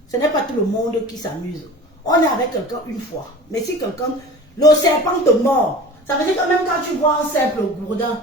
ce n'est pas tout le monde qui s'amuse. On est avec quelqu'un une fois. Mais si quelqu'un, le serpent te mord, ça veut dire que même quand tu vois un simple gourdin,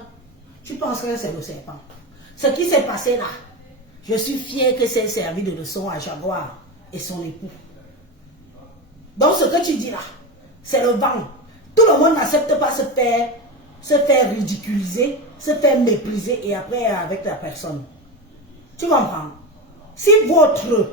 tu penses que c'est le serpent. Ce qui s'est passé là, je suis fier que c'est servi de leçon à Jaguar et son époux. Donc ce que tu dis là, c'est le vent. Tout le monde n'accepte pas se faire ridiculiser, se faire mépriser et après avec la personne. Tu comprends? Si votre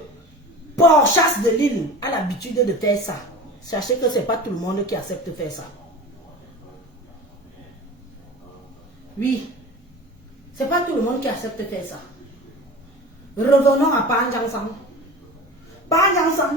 Port Chasse de l'Île a l'habitude de faire ça. Sachez que ce n'est pas tout le monde qui accepte de faire ça. Oui. Ce n'est pas tout le monde qui accepte de faire ça. Revenons à Panjansang. Panjansang,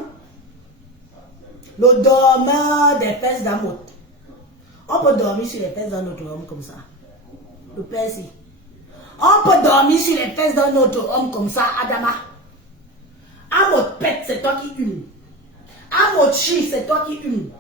le dormeur des fesses d'Amot. On peut dormir sur les fesses d'un autre homme comme ça. Le père ici. On peut dormir sur les fesses d'un autre homme comme ça, Adama. Amot pète, c'est toi qui hume. Amot chie, c'est toi qui hume.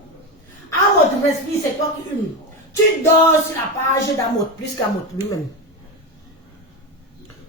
Amot respire, c'est toi qui hume. Tu dors sur la page d'Amot plus qu'Amot lui-même.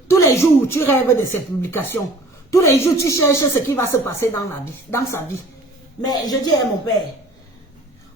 Tous les jours, tu rêves de ces publications. Tous les jours, tu cherches ce qui va se passer dans la vie, dans sa vie. Mais je dis à mon père,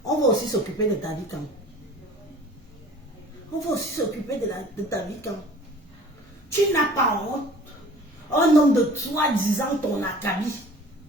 on va aussi s'occuper de ta vie quand. On va aussi s'occuper de ta vie quand. Tu n'as pas honte. Un homme de soi-disant ton acabit.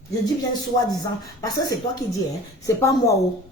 Je dis bien soi-disant, parce que c'est toi qui dis, hein, c'est pas moi. Oh.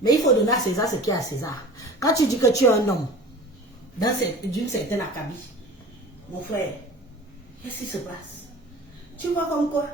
Mais il faut donner à César ce qui est à César. Quand tu dis que tu es un homme d'une certaine acabit, mon frère, qu'est-ce qui se passe? Tu vois comme quoi?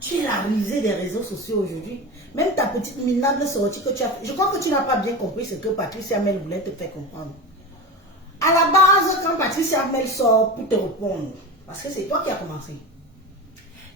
Tu es la risée des réseaux sociaux aujourd'hui. Même ta petite minable sortie que tu as fait. Je crois que tu n'as pas bien compris ce que Patricia Mel voulait te faire comprendre. À la base, quand Patricia Mel sort pour te répondre, parce que c'est toi qui as commencé,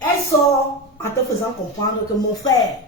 elle sort en te faisant comprendre que mon frère,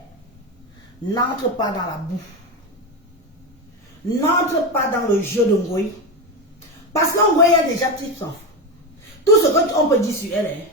n'entre pas dans la boue. N'entre pas dans le jeu de Ngoï. Parce qu'Ngoï a déjà petit s'en fout. Tout ce qu'on peut dire sur elle est,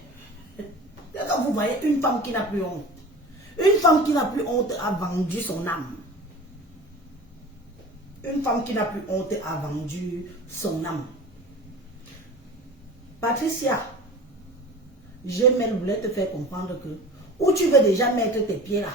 quand vous voyez une femme qui n'a plus honte, une femme qui n'a plus honte a vendu son âme. Une femme qui n'a plus honte a vendu son âme. Patricia, elle voulait te faire comprendre que où tu veux déjà mettre tes pieds là,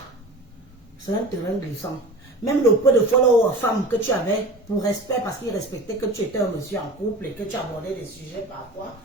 c'est un terrain glissant. Même le peu de followers femmes que tu avais pour respect, parce qu'ils respectaient que tu étais un monsieur en couple et que tu abordais des sujets parfois.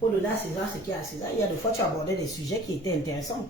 Pour donner à César ce qui est à César, il y a des fois tu abordais des sujets qui étaient intéressants.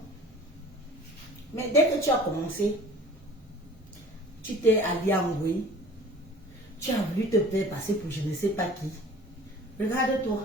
Mais dès que tu as commencé, tu t'es allié à Ngoï, tu as voulu te faire passer pour je ne sais pas qui. Regarde-toi.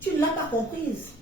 Tu ne l'as pas comprise.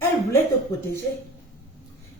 Elle voulait te protéger.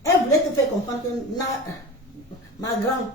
Elle voulait te faire comprendre que ma grande,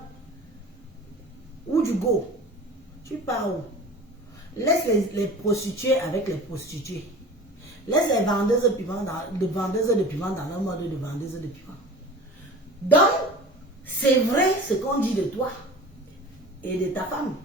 où tu go, tu pars où? Laisse les prostituées avec les prostituées. Laisse les vendeuses de piment dans leur mode de vendeuses de piment. Donc, c'est vrai ce qu'on dit de toi et de ta femme.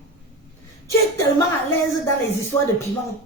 Tu es tellement à l'aise dans les histoires de piment.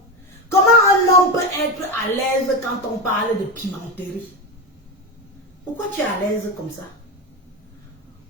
Comment un homme peut être à l'aise quand on parle de pimenterie? Pourquoi tu es à l'aise comme ça?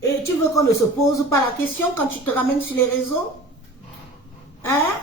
Et tu veux qu'on ne se pose pas la question quand tu te ramènes sur les réseaux? Hein?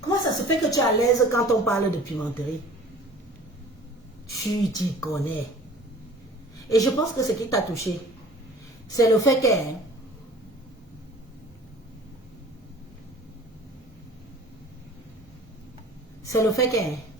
Comment ça se fait que tu es à l'aise quand on parle de pimenterie? Tu t'y connais. Et je pense que ce qui t'a touché, c'est le fait que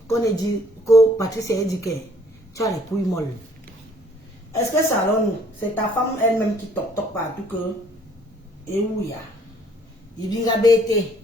qu'on ait dit, que Patricia a dit que tu as les couilles molles. Est-ce que ça alors c'est ta femme elle-même qui toque partout que et où il y a Yibinga BT.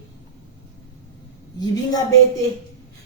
Yibinga BT.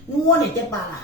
Nous on n'était pas là.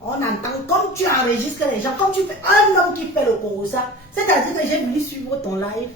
On entend comme tu enregistres les gens, comme tu fais un homme qui fait le Congo ça. C'est-à-dire que j'ai voulu suivre ton live.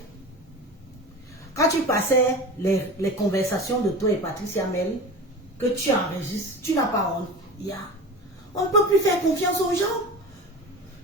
Quand tu passais les conversations de toi et Patricia Mel, que tu enregistres, tu n'as pas honte. On ne peut plus faire confiance aux gens.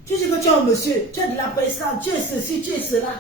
Tu dis que tu es un monsieur, tu as de la présence, tu es ceci, tu es cela.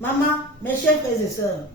Maman, mes chers frères et sœurs,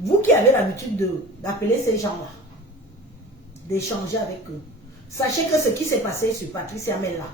vous qui avez l'habitude d'appeler ces gens-là, d'échanger avec eux, sachez que ce qui s'est passé sur Patricia Mel là,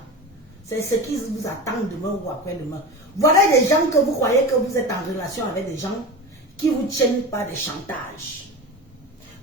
c'est ce qui vous attend demain ou après-demain. Voilà des gens que vous croyez que vous êtes en relation avec des gens qui vous tiennent par des chantages.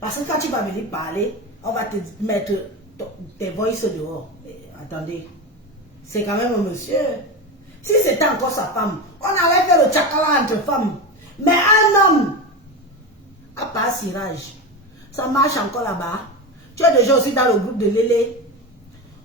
Parce que quand tu vas venir parler, on va te mettre tes voices dehors. Attendez, c'est quand même un monsieur. Si c'était encore sa femme, on allait faire le tchakala entre femmes. Mais un homme, à part Sirage, ça marche encore là-bas. Tu es déjà aussi dans le groupe de Lélé.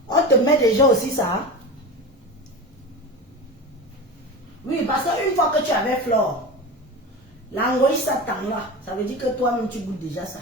On te met déjà aussi ça. Oui, parce qu'une fois que tu avais Flore, l'angoisse s'attend là. Ça veut dire que toi-même tu goûtes déjà ça.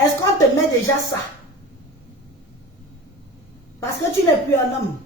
Est-ce qu'on te met déjà ça? Parce que tu n'es plus un homme.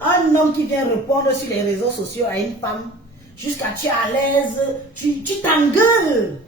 Un homme qui vient répondre sur les réseaux sociaux à une femme, jusqu'à tu es à l'aise, tu t'engueules.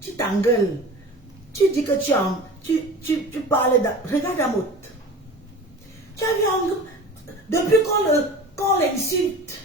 Tu t'engueules. Tu dis que tu parles de... Regarde Amot. Tu as vu, depuis qu'on l'insulte,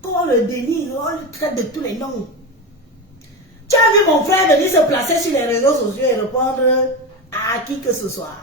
qu'on le dénigre, on le traite de tous les noms. Tu as vu mon frère venir se placer sur les réseaux sociaux et répondre à qui que ce soit.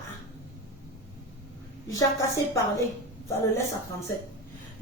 Jacques a parlé, ça le laisse à 37.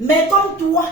Mais comme toi,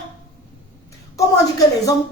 comme on dit que les hommes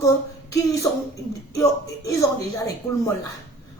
ils ont déjà les couilles molles là,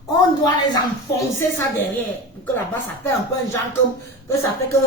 on doit les enfoncer ça derrière, pour que là-bas ça fait un peu un genre comme, que ça fait que...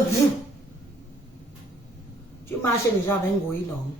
Tu marches déjà avec un goï, non?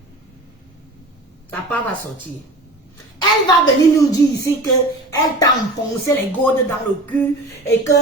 Ta part va sortir. Elle va venir nous dire ici qu'elle t'a enfoncé les gourdes dans le cul et que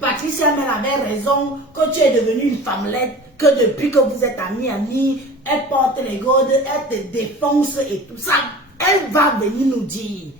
Patricia Mel avait raison, que tu es devenue une femmelette, que depuis que vous êtes amis, elle porte les gourdes, elle te défonce et tout ça. Elle va venir nous dire.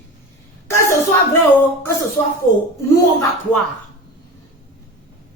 Que ce soit vrai ou que ce soit faux, nous on va croire.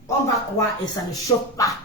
On va croire et ça ne choque pas.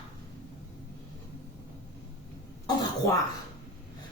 On va croire.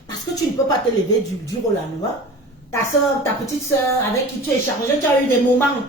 Parce que tu ne peux pas te lever du jour au lendemain. Ta soeur, ta petite soeur avec qui tu échanges, tu as eu des moments.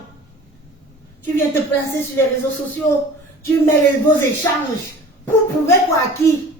Tu viens te placer sur les réseaux sociaux. Tu mets les beaux échanges. Pour prouver quoi à qui?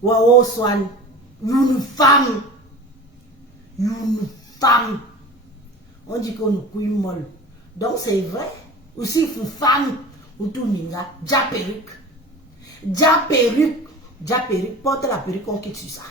Wow, Swan. Une femme. Une femme. On dit qu'on nous couille molle. Donc c'est vrai. Aussi, il faut femme. Ou tout ninga. Déjà perruque. Déjà perruque. Déjà perruque. Porte la perruque, on quitte sur ça.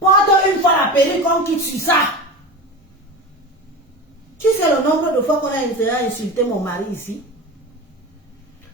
Porte une fois la perruque, on quitte sur ça. Tu sais le nombre de fois qu'on a insulté mon mari ici?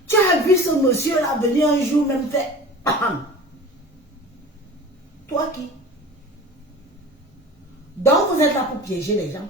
Tu as vu ce monsieur-là venir un jour même fait... Toi qui? Donc vous êtes là pour piéger les gens.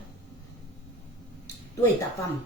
Toi et ta femme.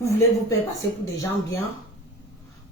Vous voulez vous faire passer pour des gens bien.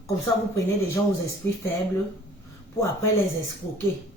Comme ça vous prenez des gens aux esprits faibles pour après les escroquer.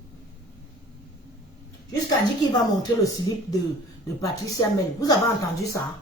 Jusqu'à dire qu'il va montrer le slip de Patricia Mel. Vous avez entendu ça?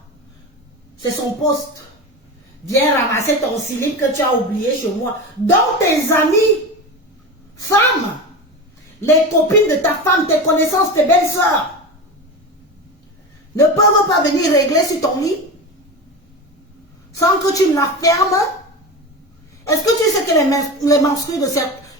C'est son poste. Viens ramasser ton slip que tu as oublié chez moi. Donc tes amis, femmes, les copines de ta femme, tes connaissances, tes belles sœurs, ne peuvent pas venir régler sur ton lit sans que tu la fermes. Est-ce que tu sais que les menstrues de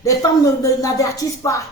les femmes n'avertissent pas?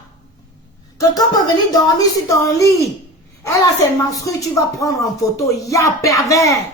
Quelqu'un peut venir dormir sur ton lit. Elle a ses menstrues, tu vas prendre en photo. Il y a pervers.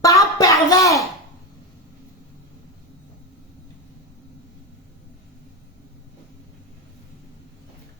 Pas pervers.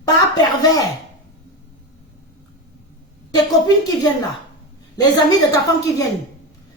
Pas pervers. Tes copines qui viennent là, les amis de ta femme qui viennent,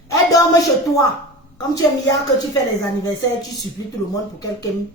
elles dorment chez toi. Comme tu es milliard que tu fais les anniversaires, tu supplies tout le monde pour qu'elle t'aime.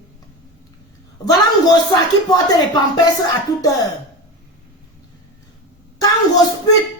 Voilà un gros sac qui porte les pampers à toute heure. Quand un gros pute,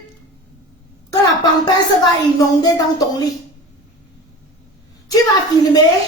que la pampers va inonder dans ton lit, tu vas filmer.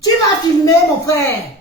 Tu vas filmer, mon frère.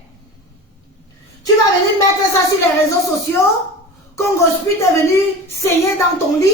Tu vas venir mettre ça sur les réseaux sociaux. Quand un gros pute est venu saigner dans ton lit.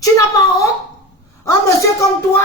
Tu n'as pas honte? Un monsieur comme toi,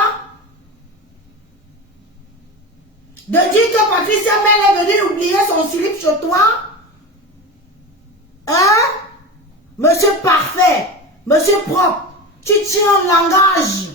de dire que Patricia Mel est venue oublier son slip chez toi? Hein? Monsieur parfait, monsieur propre, tu tiens un langage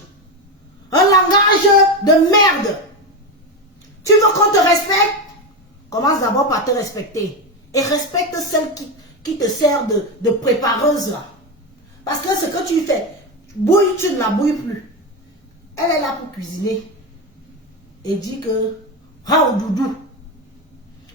de merde. Tu veux qu'on te respecte? Commence d'abord par te respecter. Et respecte celle qui te sert de prépareuse là. Parce que ce que tu fais, bouille, tu ne la bouilles plus. Elle est là pour cuisiner. Et dit que How doudou.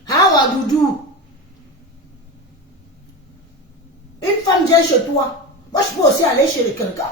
How doudou. Une femme vient chez toi. Moi, je peux aussi aller chez quelqu'un.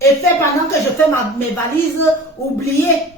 Et faire pendant que je fais mes valises, oublier.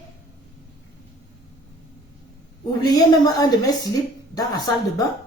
Oublier même un de mes slips dans la salle de bain.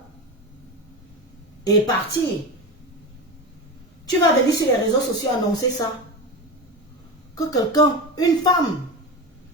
Et partir. Tu vas venir sur les réseaux sociaux annoncer ça. Que quelqu'un, une femme,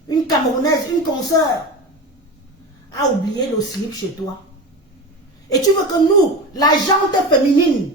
une Camerounaise, une consoeur, a oublié le slip chez toi. Et tu veux que nous, la gente féminine,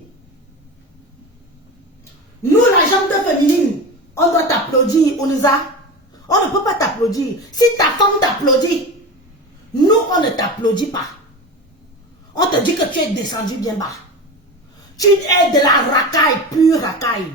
Nous, la jambe féminine, on doit t'applaudir, Onisa. On ne peut pas t'applaudir. Si ta femme t'applaudit, nous, on ne t'applaudit pas. On te dit que tu es descendu bien bas. Tu es de la racaille, pure racaille.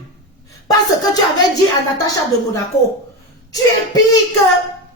Parce que tu avais dit à Natacha de Monaco, tu es pire que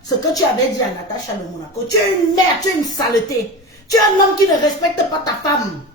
ce que tu avais dit à Natacha de Monaco. Tu es une merde, tu es une saleté. Tu es un homme qui ne respecte pas ta femme.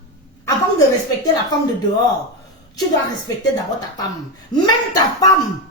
Avant de respecter la femme de dehors, tu dois respecter d'abord ta femme. Même ta femme.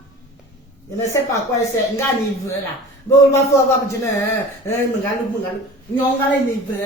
Je ne sais pas quoi c'est. Nga niveau là. Bon, ma foi va me dire,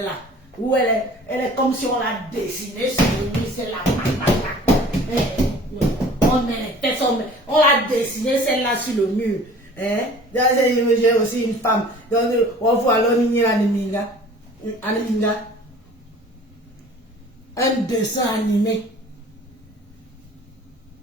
là. Où elle est comme si on l'a dessinée sur lui, c'est la on l'a dessinée celle-là sur le mur. J'ai aussi une femme. Donc, on voit un dessin animé.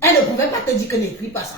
Elle ne pouvait pas te dire que n'écris pas ça.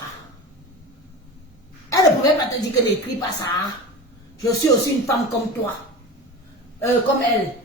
Elle ne pouvait pas te dire que n'écris pas ça. Je suis aussi une femme comme toi. Comme elle.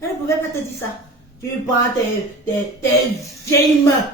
Elle ne pouvait pas te dire ça. Tu prends tes vieilles mains.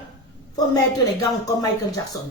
Il faut mettre les gants comme Michael Jackson.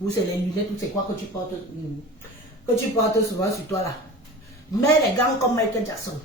Ou c'est les lunettes, ou c'est quoi que tu portes souvent sur toi là. Mets les gants comme Michael Jackson.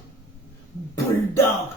Bulldog.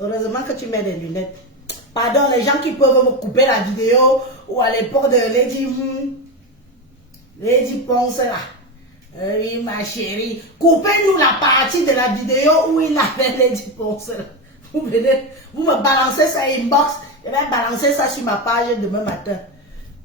Heureusement que tu mets des lunettes. Pardon, les gens qui peuvent me couper la vidéo, ou à l'époque de Lady Ponce là. Oui, ma chérie. Coupez-nous la partie de la vidéo où il avait Lady Ponce. Vous venez, vous me balancez ça inbox. Je vais balancer ça sur ma page demain matin.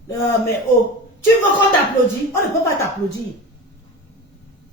Mais oh, tu veux qu'on t'applaudisse? On ne peut pas t'applaudir.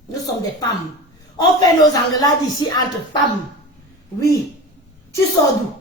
Nous sommes des femmes. On fait nos engueulades ici entre femmes. Oui. Tu sors d'où?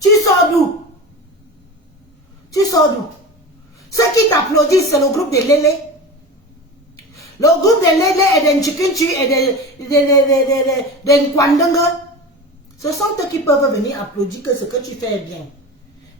Tu sors d'où? Tu sors d'où? Ceux qui t'applaudissent, c'est le groupe de Lélé. Le groupe de Lélé et de Nchikinchi et de Nkwandanga. Ce sont eux qui peuvent venir applaudir que ce que tu fais est bien.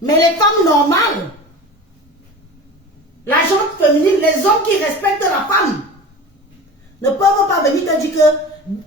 Mais les femmes normales, la gente féminine, les hommes qui respectent la femme, ne peuvent pas venir te dire que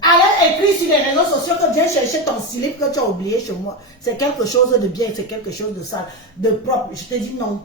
allez écrire sur les réseaux sociaux que viens chercher ton slip que tu as oublié chez moi. C'est quelque chose de bien, c'est quelque chose de sale, de propre. Je te dis non,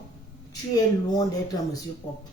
tu es loin d'être un monsieur propre.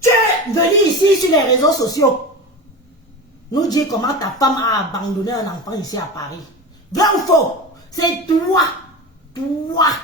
Tu es venu ici sur les réseaux sociaux nous dire comment ta femme a abandonné un enfant ici à Paris. Vrai ou faux? C'est toi,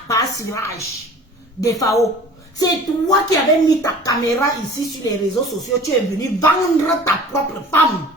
pas Siraj, des FAO. C'est toi qui avais mis ta caméra ici sur les réseaux sociaux. Tu es venu vendre ta propre femme.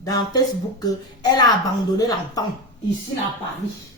Dans Facebook, elle a abandonné l'enfant ici à Paris.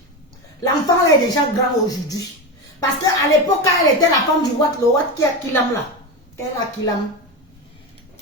L'enfant est déjà grand aujourd'hui. Parce qu'à l'époque, quand elle était la femme du Watt, le Watt qui a Kilam là. Elle a Kilam.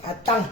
Attends.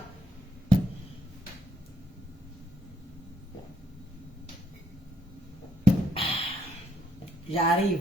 J'arrive.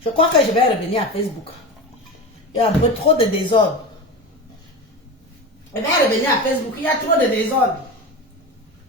Je crois que je vais revenir à Facebook. Il y a un peu trop de désordre. Je vais revenir à Facebook. Il y a trop de désordre.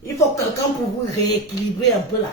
Il faut quelqu'un pour vous rééquilibrer un peu là.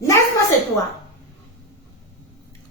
N'est-ce pas c'est toi?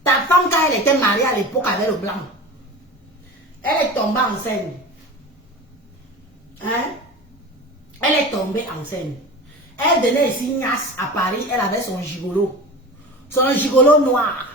Ta femme, quand elle était mariée à l'époque avec le blanc, elle est tombée enceinte. Hein? Elle est tombée enceinte. Elle donnait ici Nias à Paris, elle avait son gigolo. Son gigolo noir.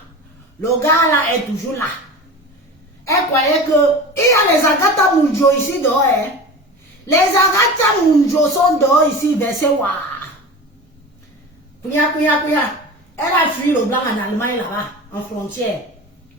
Le gars là est toujours là. Elle croyait que... Il y a les Agatha Munjo ici dehors. Hein? Les Agatha Munjo sont dehors ici, versés war. Kouya. Elle a fui le blanc en Allemagne là-bas, en frontière.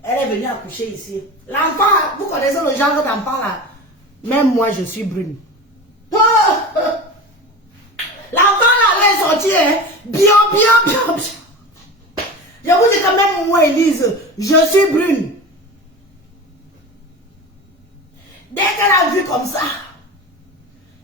Elle est venue accoucher ici. L'enfant, vous connaissez le genre d'enfant là? Même moi, je suis brune. L'enfant là, elle est sortie, hein? Bien. Je vous dis quand même, moi, Elise, je suis brune. Dès qu'elle a vu comme ça,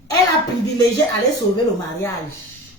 elle a privilégié aller sauver le mariage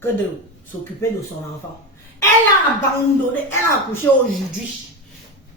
que de s'occuper de son enfant. Elle a abandonné, elle a accouché aujourd'hui.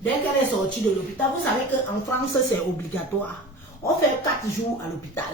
Dès qu'elle est sortie de l'hôpital, vous savez qu'en France, c'est obligatoire. On fait 4 jours à l'hôpital.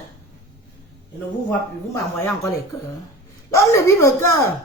Je ne vous vois plus, vous m'envoyez encore les cœurs. L'homme ne vit le cœur.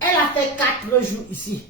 Elle a fait 4 jours ici.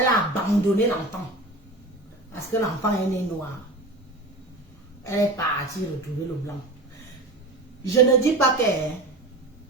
Elle a abandonné l'enfant. Parce que l'enfant est né noir. Elle est partie retrouver le blanc. Je ne dis pas que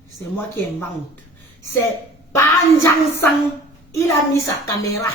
c'est moi qui invente. C'est Panjang Sang. Il a mis sa caméra.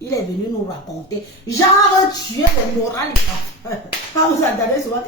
Il est venu nous raconter. Genre tuer le moral. Quand vous entendez souvent,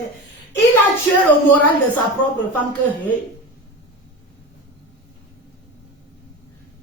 il a tué le moral de sa propre femme que hey,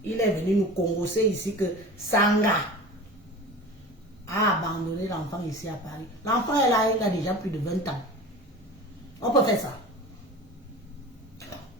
il est venu nous congosser ici que Sanga a abandonné l'enfant ici à Paris. L'enfant est là, il a déjà plus de 20 ans. On peut faire ça.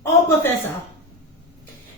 On peut faire ça.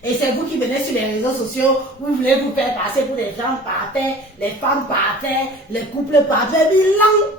Et c'est vous qui venez sur les réseaux sociaux, vous voulez vous faire passer pour les gens parfaits, les femmes parfaites, les couples parfaits. Bilan.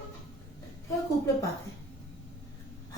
Un couple parfait.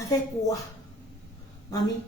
Avec quoi? Mamie,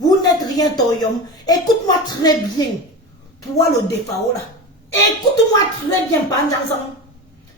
vous n'êtes rien, Toyom. Écoute-moi très bien. Toi, le défaut là. Écoute-moi très bien, Panjansan.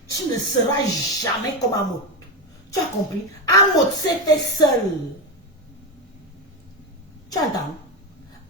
Tu ne seras jamais comme Amot. Tu as compris? Amot s'est fait seul. Tu entends?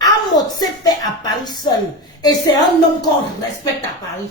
Amot s'est fait à Paris seul. Et c'est un homme qu'on respecte à Paris.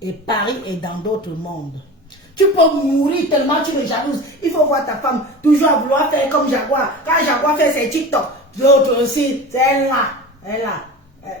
Et Paris est dans d'autres mondes. Tu peux mourir tellement tu me jalouses. Il faut voir ta femme toujours à vouloir faire comme Jaguar. Quand Jaguar fait ses TikTok, l'autre aussi, c'est elle là. Elle là.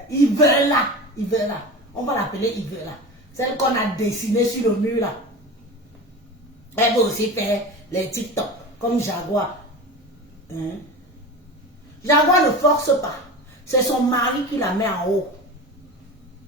Ivela. Ivela. On va l'appeler Ivela. Celle qu'on a dessinée sur le mur là. Elle va aussi faire les TikTok comme Jaguar. Hein? Jaguar ne force pas. C'est son mari qui la met en haut.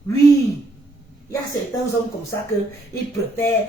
Oui. Il y a certains hommes comme ça qu'ils préfèrent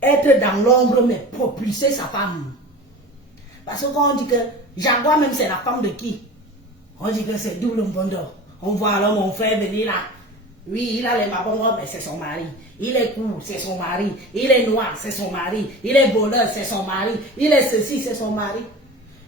être dans l'ombre mais propulser sa femme. Parce que quand on dit que Jaguar même c'est la femme de qui? On dit que c'est double Mbondo. On voit alors mon frère venir là. Oui, il a les mabons, mais c'est son mari. Il est court, c'est son mari. Il est noir, c'est son mari. Il est voleur, c'est son mari. Il est ceci, c'est son mari.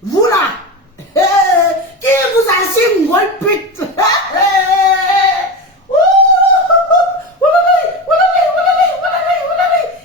Vous là, qui vous a une bonne pute?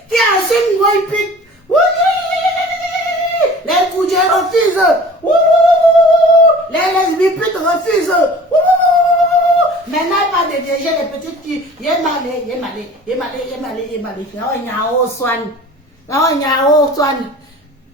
Qui a une bonne pute? Les coudiers refusent. Les lesbiennes putes refusent. Maintenant, pas de vieilles, les petites filles.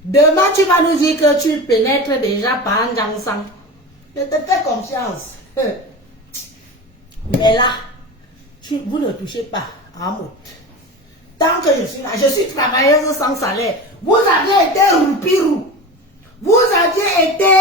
Demain, tu vas nous dire que tu pénètres déjà par un Jangsang. Je te fais confiance. Mais là, vous ne touchez pas à Amot. Tant que je suis là, je suis travailleuse sans salaire. Vous aviez été roupirou. Vous aviez été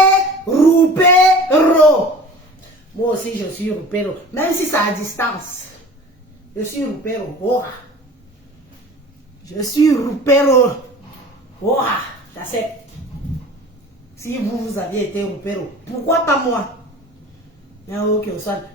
roupéro. Moi aussi, je suis roupéro. Même si c'est à distance. Je suis roupéro. Oh. Je suis roupéro. Oh. Si vous aviez été roupéro, pourquoi pas moi?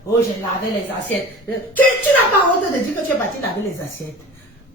Oh, j'ai lavé les assiettes. Tu n'as pas honte de dire que tu es parti laver les assiettes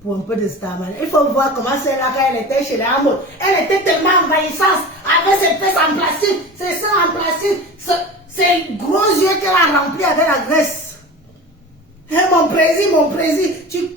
pour un peu de stamina. Il faut voir comment c'est là quand elle était chez les Amot. Elle était tellement envahissante avec ses fesses en plastique, ses seins en plastique, ses gros yeux qu'elle a remplis avec la graisse. Hey, mon président, tu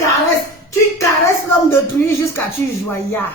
caresses l'homme de truie jusqu'à tu joyas.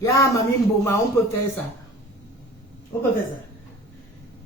Ya, mamie Mboma, on peut faire ça. On peut faire ça.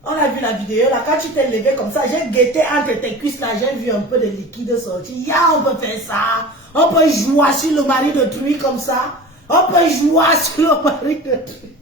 On a vu la vidéo là, quand tu t'es levé comme ça, j'ai guetté entre tes cuisses là, j'ai vu un peu de liquide sortir. Ya, on peut faire ça. On peut jouer sur le mari de truie comme ça. On peut jouer sur le mari de truie.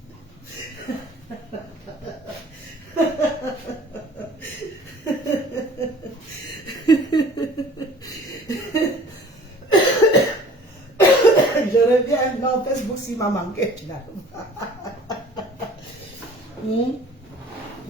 Je reviens dans Facebook s'il m'a manqué finalement.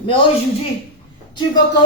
Mais aujourd'hui, tu veux que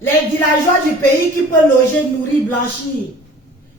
les villageois du pays qui peuvent loger, nourrir, blanchir,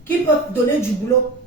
qui peuvent donner du boulot.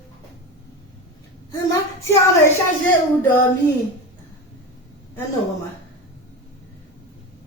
Maman, si on va changer ou dormir. Non, maman.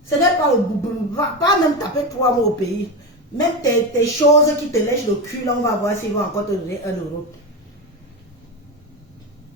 Ce n'est pas le boulot. Pas même taper 3 mots au pays. Même tes choses qui te lèchent le cul, là, on va voir s'ils vont encore te donner 1 euro.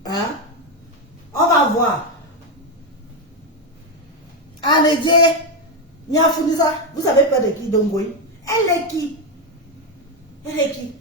Hein? On va voir. Allez, vous avez peur de qui, Dongoy? Elle est qui? Elle est qui?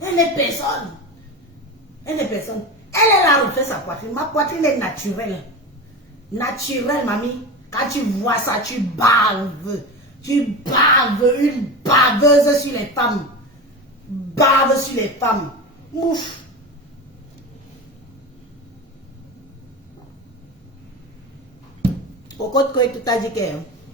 Elle n'est personne. Elle n'est personne. Elle est là, refait sa poitrine. Ma poitrine est naturelle. Naturelle, mamie. Quand tu vois ça, tu baves. Tu baves, une baveuse sur les femmes. Bave sur les femmes. Ouf. Coco quoi tout a dit que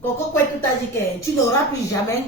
Coco quoi tout a dit que tu n'auras plus jamais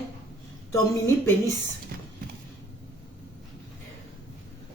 ton mini pénis.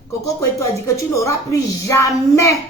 Coco quoi tout a dit que tu n'auras plus jamais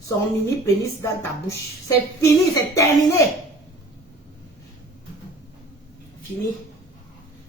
son mini pénis dans ta bouche. C'est fini, c'est terminé. Fini.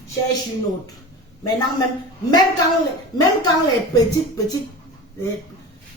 Cherche une autre. Maintenant, même quand les petites,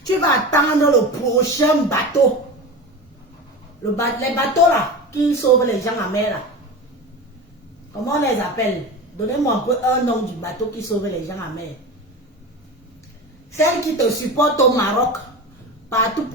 tu vas attendre le prochain bateau. Les bateaux là, qui sauvent les gens en mer là. Comment on les appelle? Donnez-moi un peu un nom du bateau qui sauve les gens en mer. Celles qui te supportent au Maroc, partout,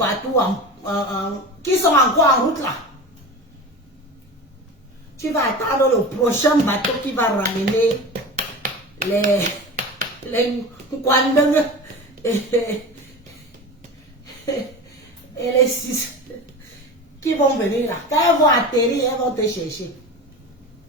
qui sont encore en route là. Tu vas attendre le prochain bateau qui va ramener les Kwandeng et les 6 qui vont venir là. Quand elles vont atterrir, elles vont te chercher.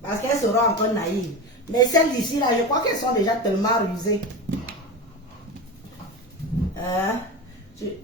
Parce qu'elles seront encore naïves. Mais celles d'ici là, je crois qu'elles sont déjà tellement rusées.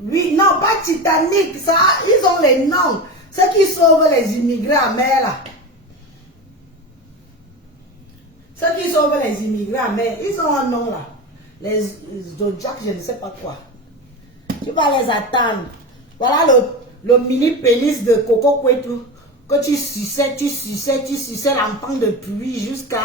Oui, non, pas Titanic, ça, ils ont les noms. Ceux qui sauvent les immigrés en mer là. Ceux qui sauvent les immigrés en mer, ils ont un nom là. Les Zodiac, je ne sais pas quoi. Tu vas les attendre. Voilà le mini pénis de Coco Kwetu que tu suçais l'enfant de pluie jusqu'à...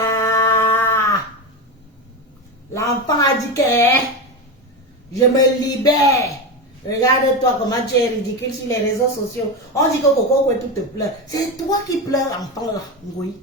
L'enfant a dit que je me libère. Regarde-toi comment tu es ridicule sur les réseaux sociaux. On dit que Coco Kwetu te pleure. C'est toi qui pleures, enfant là. Oui.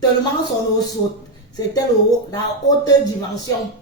Tellement son eau saute. C'était la haute dimension.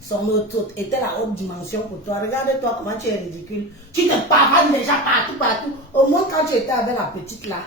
Son eau saute était la haute dimension pour toi. Regarde-toi comment tu es ridicule. Tu te pavanes déjà partout. Au moins quand tu étais avec la petite là,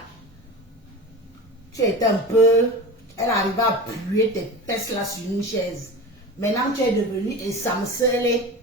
tu étais un peu... Elle arrivait à puer tes fesses là sur une chaise. Maintenant tu es devenu essamcelé.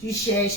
Tu cherches,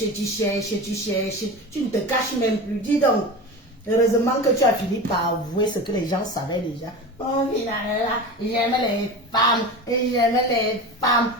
tu ne te caches même plus. Dis donc, heureusement que tu as fini par avouer ce que les gens savaient déjà. Oh, j'aime les femmes,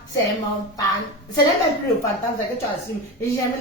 c'est mon fan. Ce n'est même plus le fantasme, c'est que tu assumes. J'aime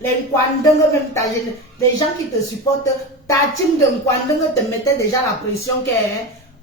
les Kwandeng, même les gens qui te supportent, ta team de Kwandeng te mettait déjà la pression que...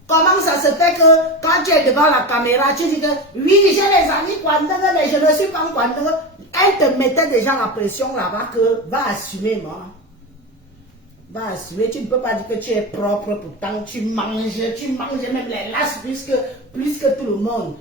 Comment ça se fait que quand tu es devant la caméra, tu dis que oui, j'ai les amis Kwandeng, mais je ne suis pas Kwandeng. Elle te mettait déjà la pression là-bas que va assumer, moi. Va assumer. Tu ne peux pas dire que tu es propre, pourtant tu manges même les lasses plus que tout le monde.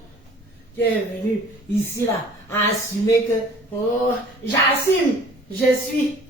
Tu es venu ici là à assumer que oh, j'assume, je suis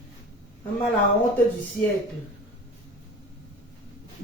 vraiment la honte du siècle.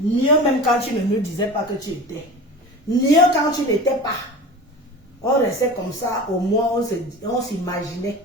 Mieux même quand tu ne me disais pas que tu étais. Mieux quand tu n'étais pas. On restait comme ça, au moins on s'imaginait.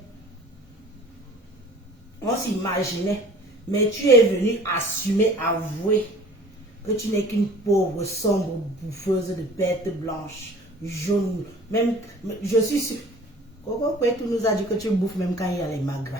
On s'imaginait. Mais tu es venu assumer, avouer que tu n'es qu'une pauvre, sombre bouffeuse de bêtes blanches, jaunes. Même, je suis sûre. Coco Kwetu nous a dit que tu bouffes même quand il y a les magras.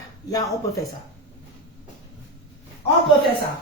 On peut faire ça. On peut faire ça.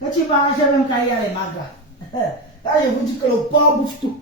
Que tu manges même quand il y a les magras. Quand je vous dis que le porc bouffe tout.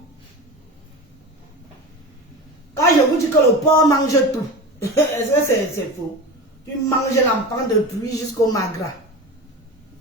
Quand je vous dis que le porc mange tout. Est-ce que c'est faux? Tu manges l'enfant de pluie jusqu'au magras.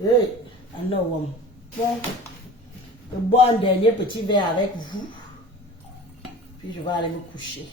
Hey, bon, je bois un dernier petit verre avec vous. Puis je vais aller me coucher.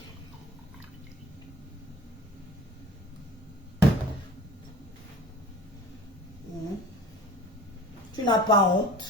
Tu n'as pas honte.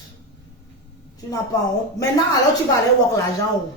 Tu n'as pas honte. Maintenant, alors tu vas aller voir l'argent où?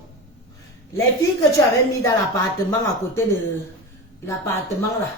Les filles que tu avais mis dans l'appartement à côté de l'appartement là,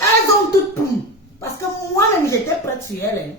elles ont toutes poum. Parce que moi-même, j'étais prête sur elles. Hein.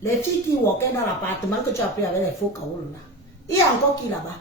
Les filles qui walkaient dans l'appartement que tu as pris avec les faux kaouls là. Il y a encore qui là-bas?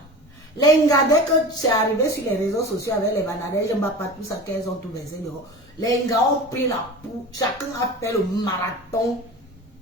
Les gars, que c'est arrivé sur les réseaux sociaux avec les banadères, je ne sais pas tout ça qu'elles ont tout baisé dehors. Les gars ont pris la poule. Chacun a fait le marathon.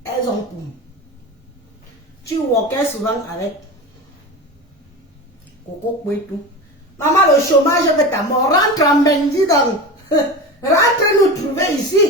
Elles ont poum. Tu walkais souvent avec Coco Kwetu. Maman, le chômage est ta mort. Rentre en mendiant. Rentre nous trouver ici.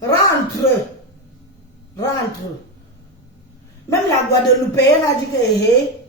Rentre. Rentre. Même la Guadeloupéenne a dit que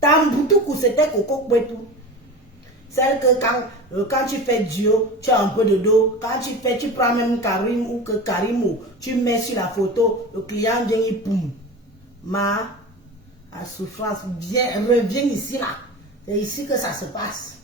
Tamboutou, c'était Coco Kouetou. Celle que quand tu fais duo, tu as un peu de dos. Quand tu prends même Karim ou que Karim, tu mets sur la photo, le client vient et poum. Ma à souffrance, reviens ici là. C'est ici que ça se passe.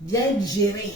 Bien digérer.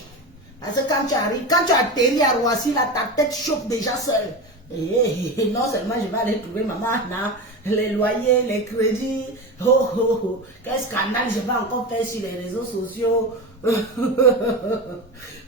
Parce que quand tu arrives, quand tu atterris à Roissy, là, ta tête chauffe déjà seule. Et non seulement je vais aller trouver maman, là, les loyers, les crédits, oh oh oh, quel scandale je vais encore faire sur les réseaux sociaux.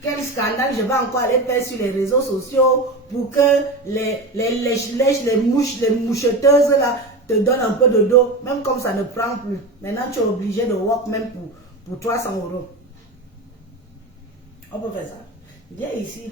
Quel scandale je vais encore aller faire sur les réseaux sociaux pour que les lèches-lèches, les mouches, les moucheteuses là te donnent un peu de dos, même comme ça ne prend plus. Maintenant tu es obligé de work même pour 300 €. On peut faire ça. Viens ici.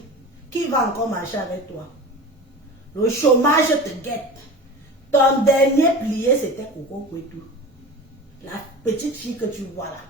Qui va encore marcher avec toi? Le chômage te guette. Ton dernier plié, c'était Coco Kouetou. La petite fille que tu vois là.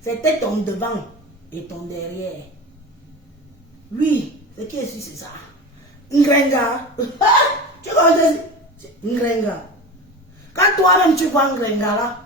C'était ton devant et ton derrière. Lui, ce qui est ici, c'est ça. Ngrenga. Tu connais Ngrenga. Quand toi-même tu vois Ngrenga là,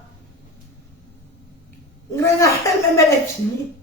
Ngrenga, elle-même elle est finie.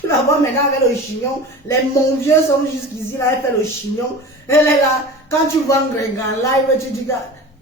Tu vas voir maintenant avec le chignon. Les mon vieux sont jusqu'ici là, elle fait le chignon. Elle est là. Quand tu vois Ngrenga live, tu dis que.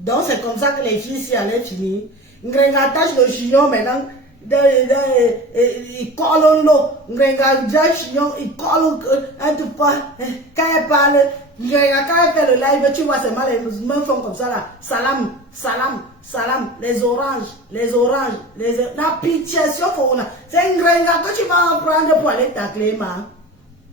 Donc c'est comme ça que les filles si allaient finir. Ngrenga attache le chignon maintenant. Il colle l'eau. Ngrenga déjà chignon, il colle un tout pas. Quand elle parle, Ngrenga quand elle fait le live, tu vois seulement les mains font comme ça là. Salam, salam, salam. Les oranges, les oranges, la pitié sur Fona. C'est Ngrenga que tu vas en prendre pour aller tacler, ma.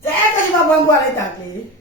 C'est elle que tu vas prendre pour aller tacler.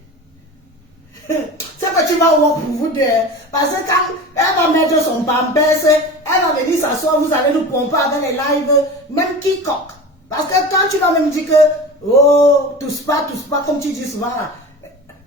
C'est que tu vas voir pour vous deux. Parce que quand elle va mettre son pampers, elle va venir s'asseoir, vous allez nous pomper avec les lives, même quiconque. Parce que quand tu vas même dire que, oh, tous pas, comme tu dis souvent là,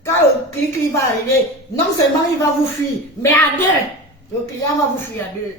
quand le clic va arriver, non seulement il va vous fuir, mais à deux. Le client va vous fuir à deux.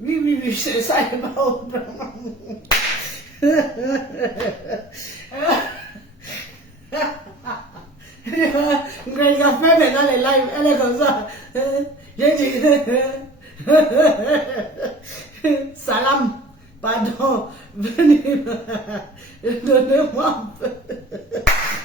Oui, c'est ça, il va au Ngrenga fait maintenant les lives, elle est comme ça. J'ai dit salam, pardon, venez, donnez-moi un peu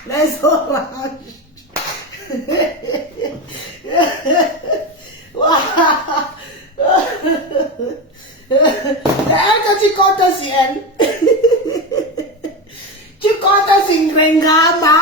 les oranges. Elle que tu comptes sur elle. Tu comptes sur Ngrenga, ma.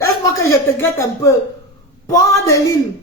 Laisse-moi que je te guette un peu. Port de l'île,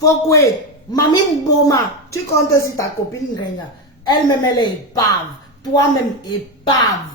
Fokwe, Mamine Boma, tu comptes sur ta copine Ngrenga. Elle-même, elle est épave. Toi-même, épave.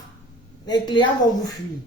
Les clients vont vous fuir.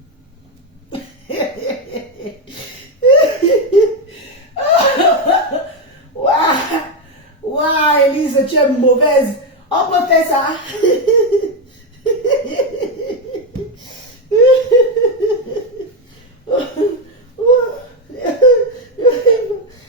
Waouh, Elise, tu es mauvaise. On peut faire ça.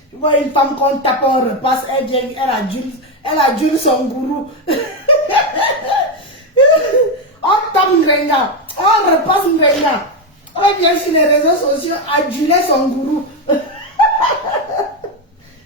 Tu vois une femme qu'on tape, on repasse, elle vient, elle adulte son gourou. On tape Ngrenga, on repasse Ngrenga. On vient sur les réseaux sociaux, aduler son gourou.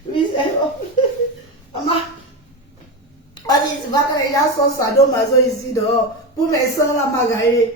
Oui, c'est bon. Maman, va que les gens sont sadomaso ici dehors. Pour mes soeurs là, Magaï,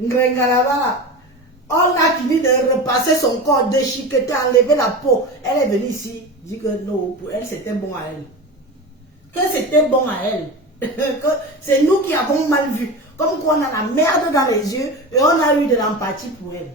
Ngrenga là-bas. On a fini de repasser son corps, déchiqueter, enlever la peau. Elle est venue ici, dit que non, pour elle c'était bon à elle. Que c'était bon à elle. Que c'est nous qui avons mal vu. Comme quoi on a la merde dans les yeux et on a eu de l'empathie pour elle.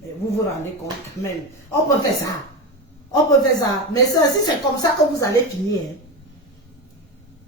Mais vous vous rendez compte quand même. On peut faire ça. On peut faire ça. Mais ça, si c'est comme ça que vous allez finir, hein,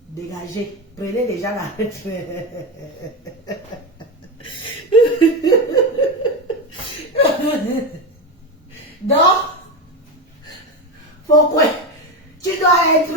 dégagez. Prenez déjà la retraite. Donc, pourquoi tu dois être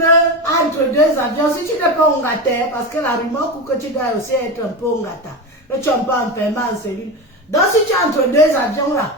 entre deux avions. Si tu n'es pas ongataire, parce que la rumeur que tu dois aussi être un peu ongata, que tu es un peu enfermé en cellule. Donc, si tu es entre deux avions là,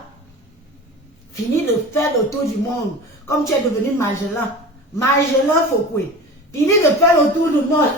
finis de faire le tour du monde, comme tu es devenu Magellan. Magellan Fokwe. Finis de faire le tour du monde.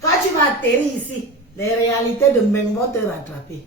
Quand tu vas atterrir ici, les réalités de Meng vont te rattraper.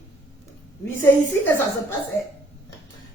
Oui, c'est ici que ça se passe.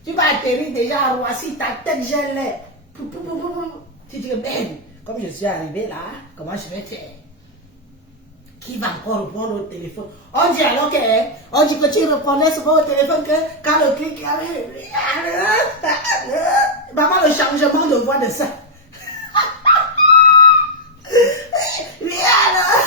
Tu vas atterrir déjà à Roissy, ta tête gèle. Tu dis, ben, comme je suis arrivé là, comment je vais faire? Qui va encore répondre au téléphone? On dit alors que, on dit que tu répondais souvent au téléphone que quand le clic arrive, maman, le changement de voix de ça. Oui, alors.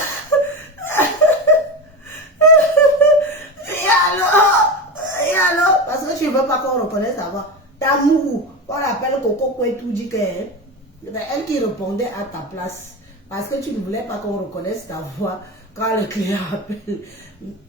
Et alors, parce que tu ne veux pas qu'on reconnaisse ta voix. Ta moue, on l'appelle Coco Kouetou, dit que elle qui répondait à ta place. Parce que tu ne voulais pas qu'on reconnaisse ta voix quand le client appelle.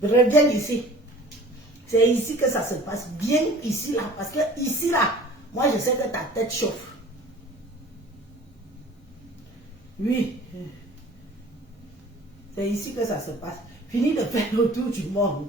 Reviens ici. C'est ici que ça se passe. Viens ici là. Parce que ici là, moi je sais que ta tête chauffe. Oui. C'est ici que ça se passe. Fini de faire le tour du monde.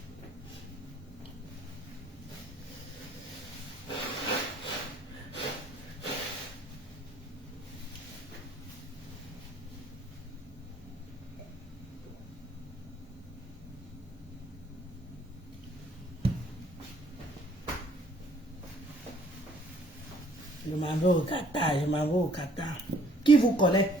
Je m'en vais au Qatar, je m'en vais au Qatar. Qui vous connaît?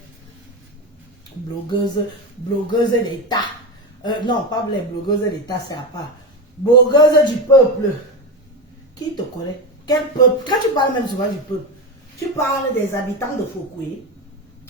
Blogueuse d'État. Non, pas les blogueuses d'État, c'est à part. Blogueuse du peuple. Qui te connaît? Quel peuple? Quand tu parles même souvent du peuple, tu parles des habitants de Foucault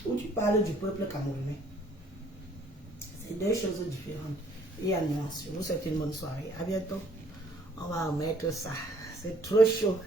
ou tu parles du peuple camerounais? C'est deux choses différentes. Il y a nuance. Je vous souhaite une bonne soirée. À bientôt. On va remettre ça. C'est trop chaud.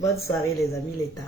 Bonne soirée les amis l'État.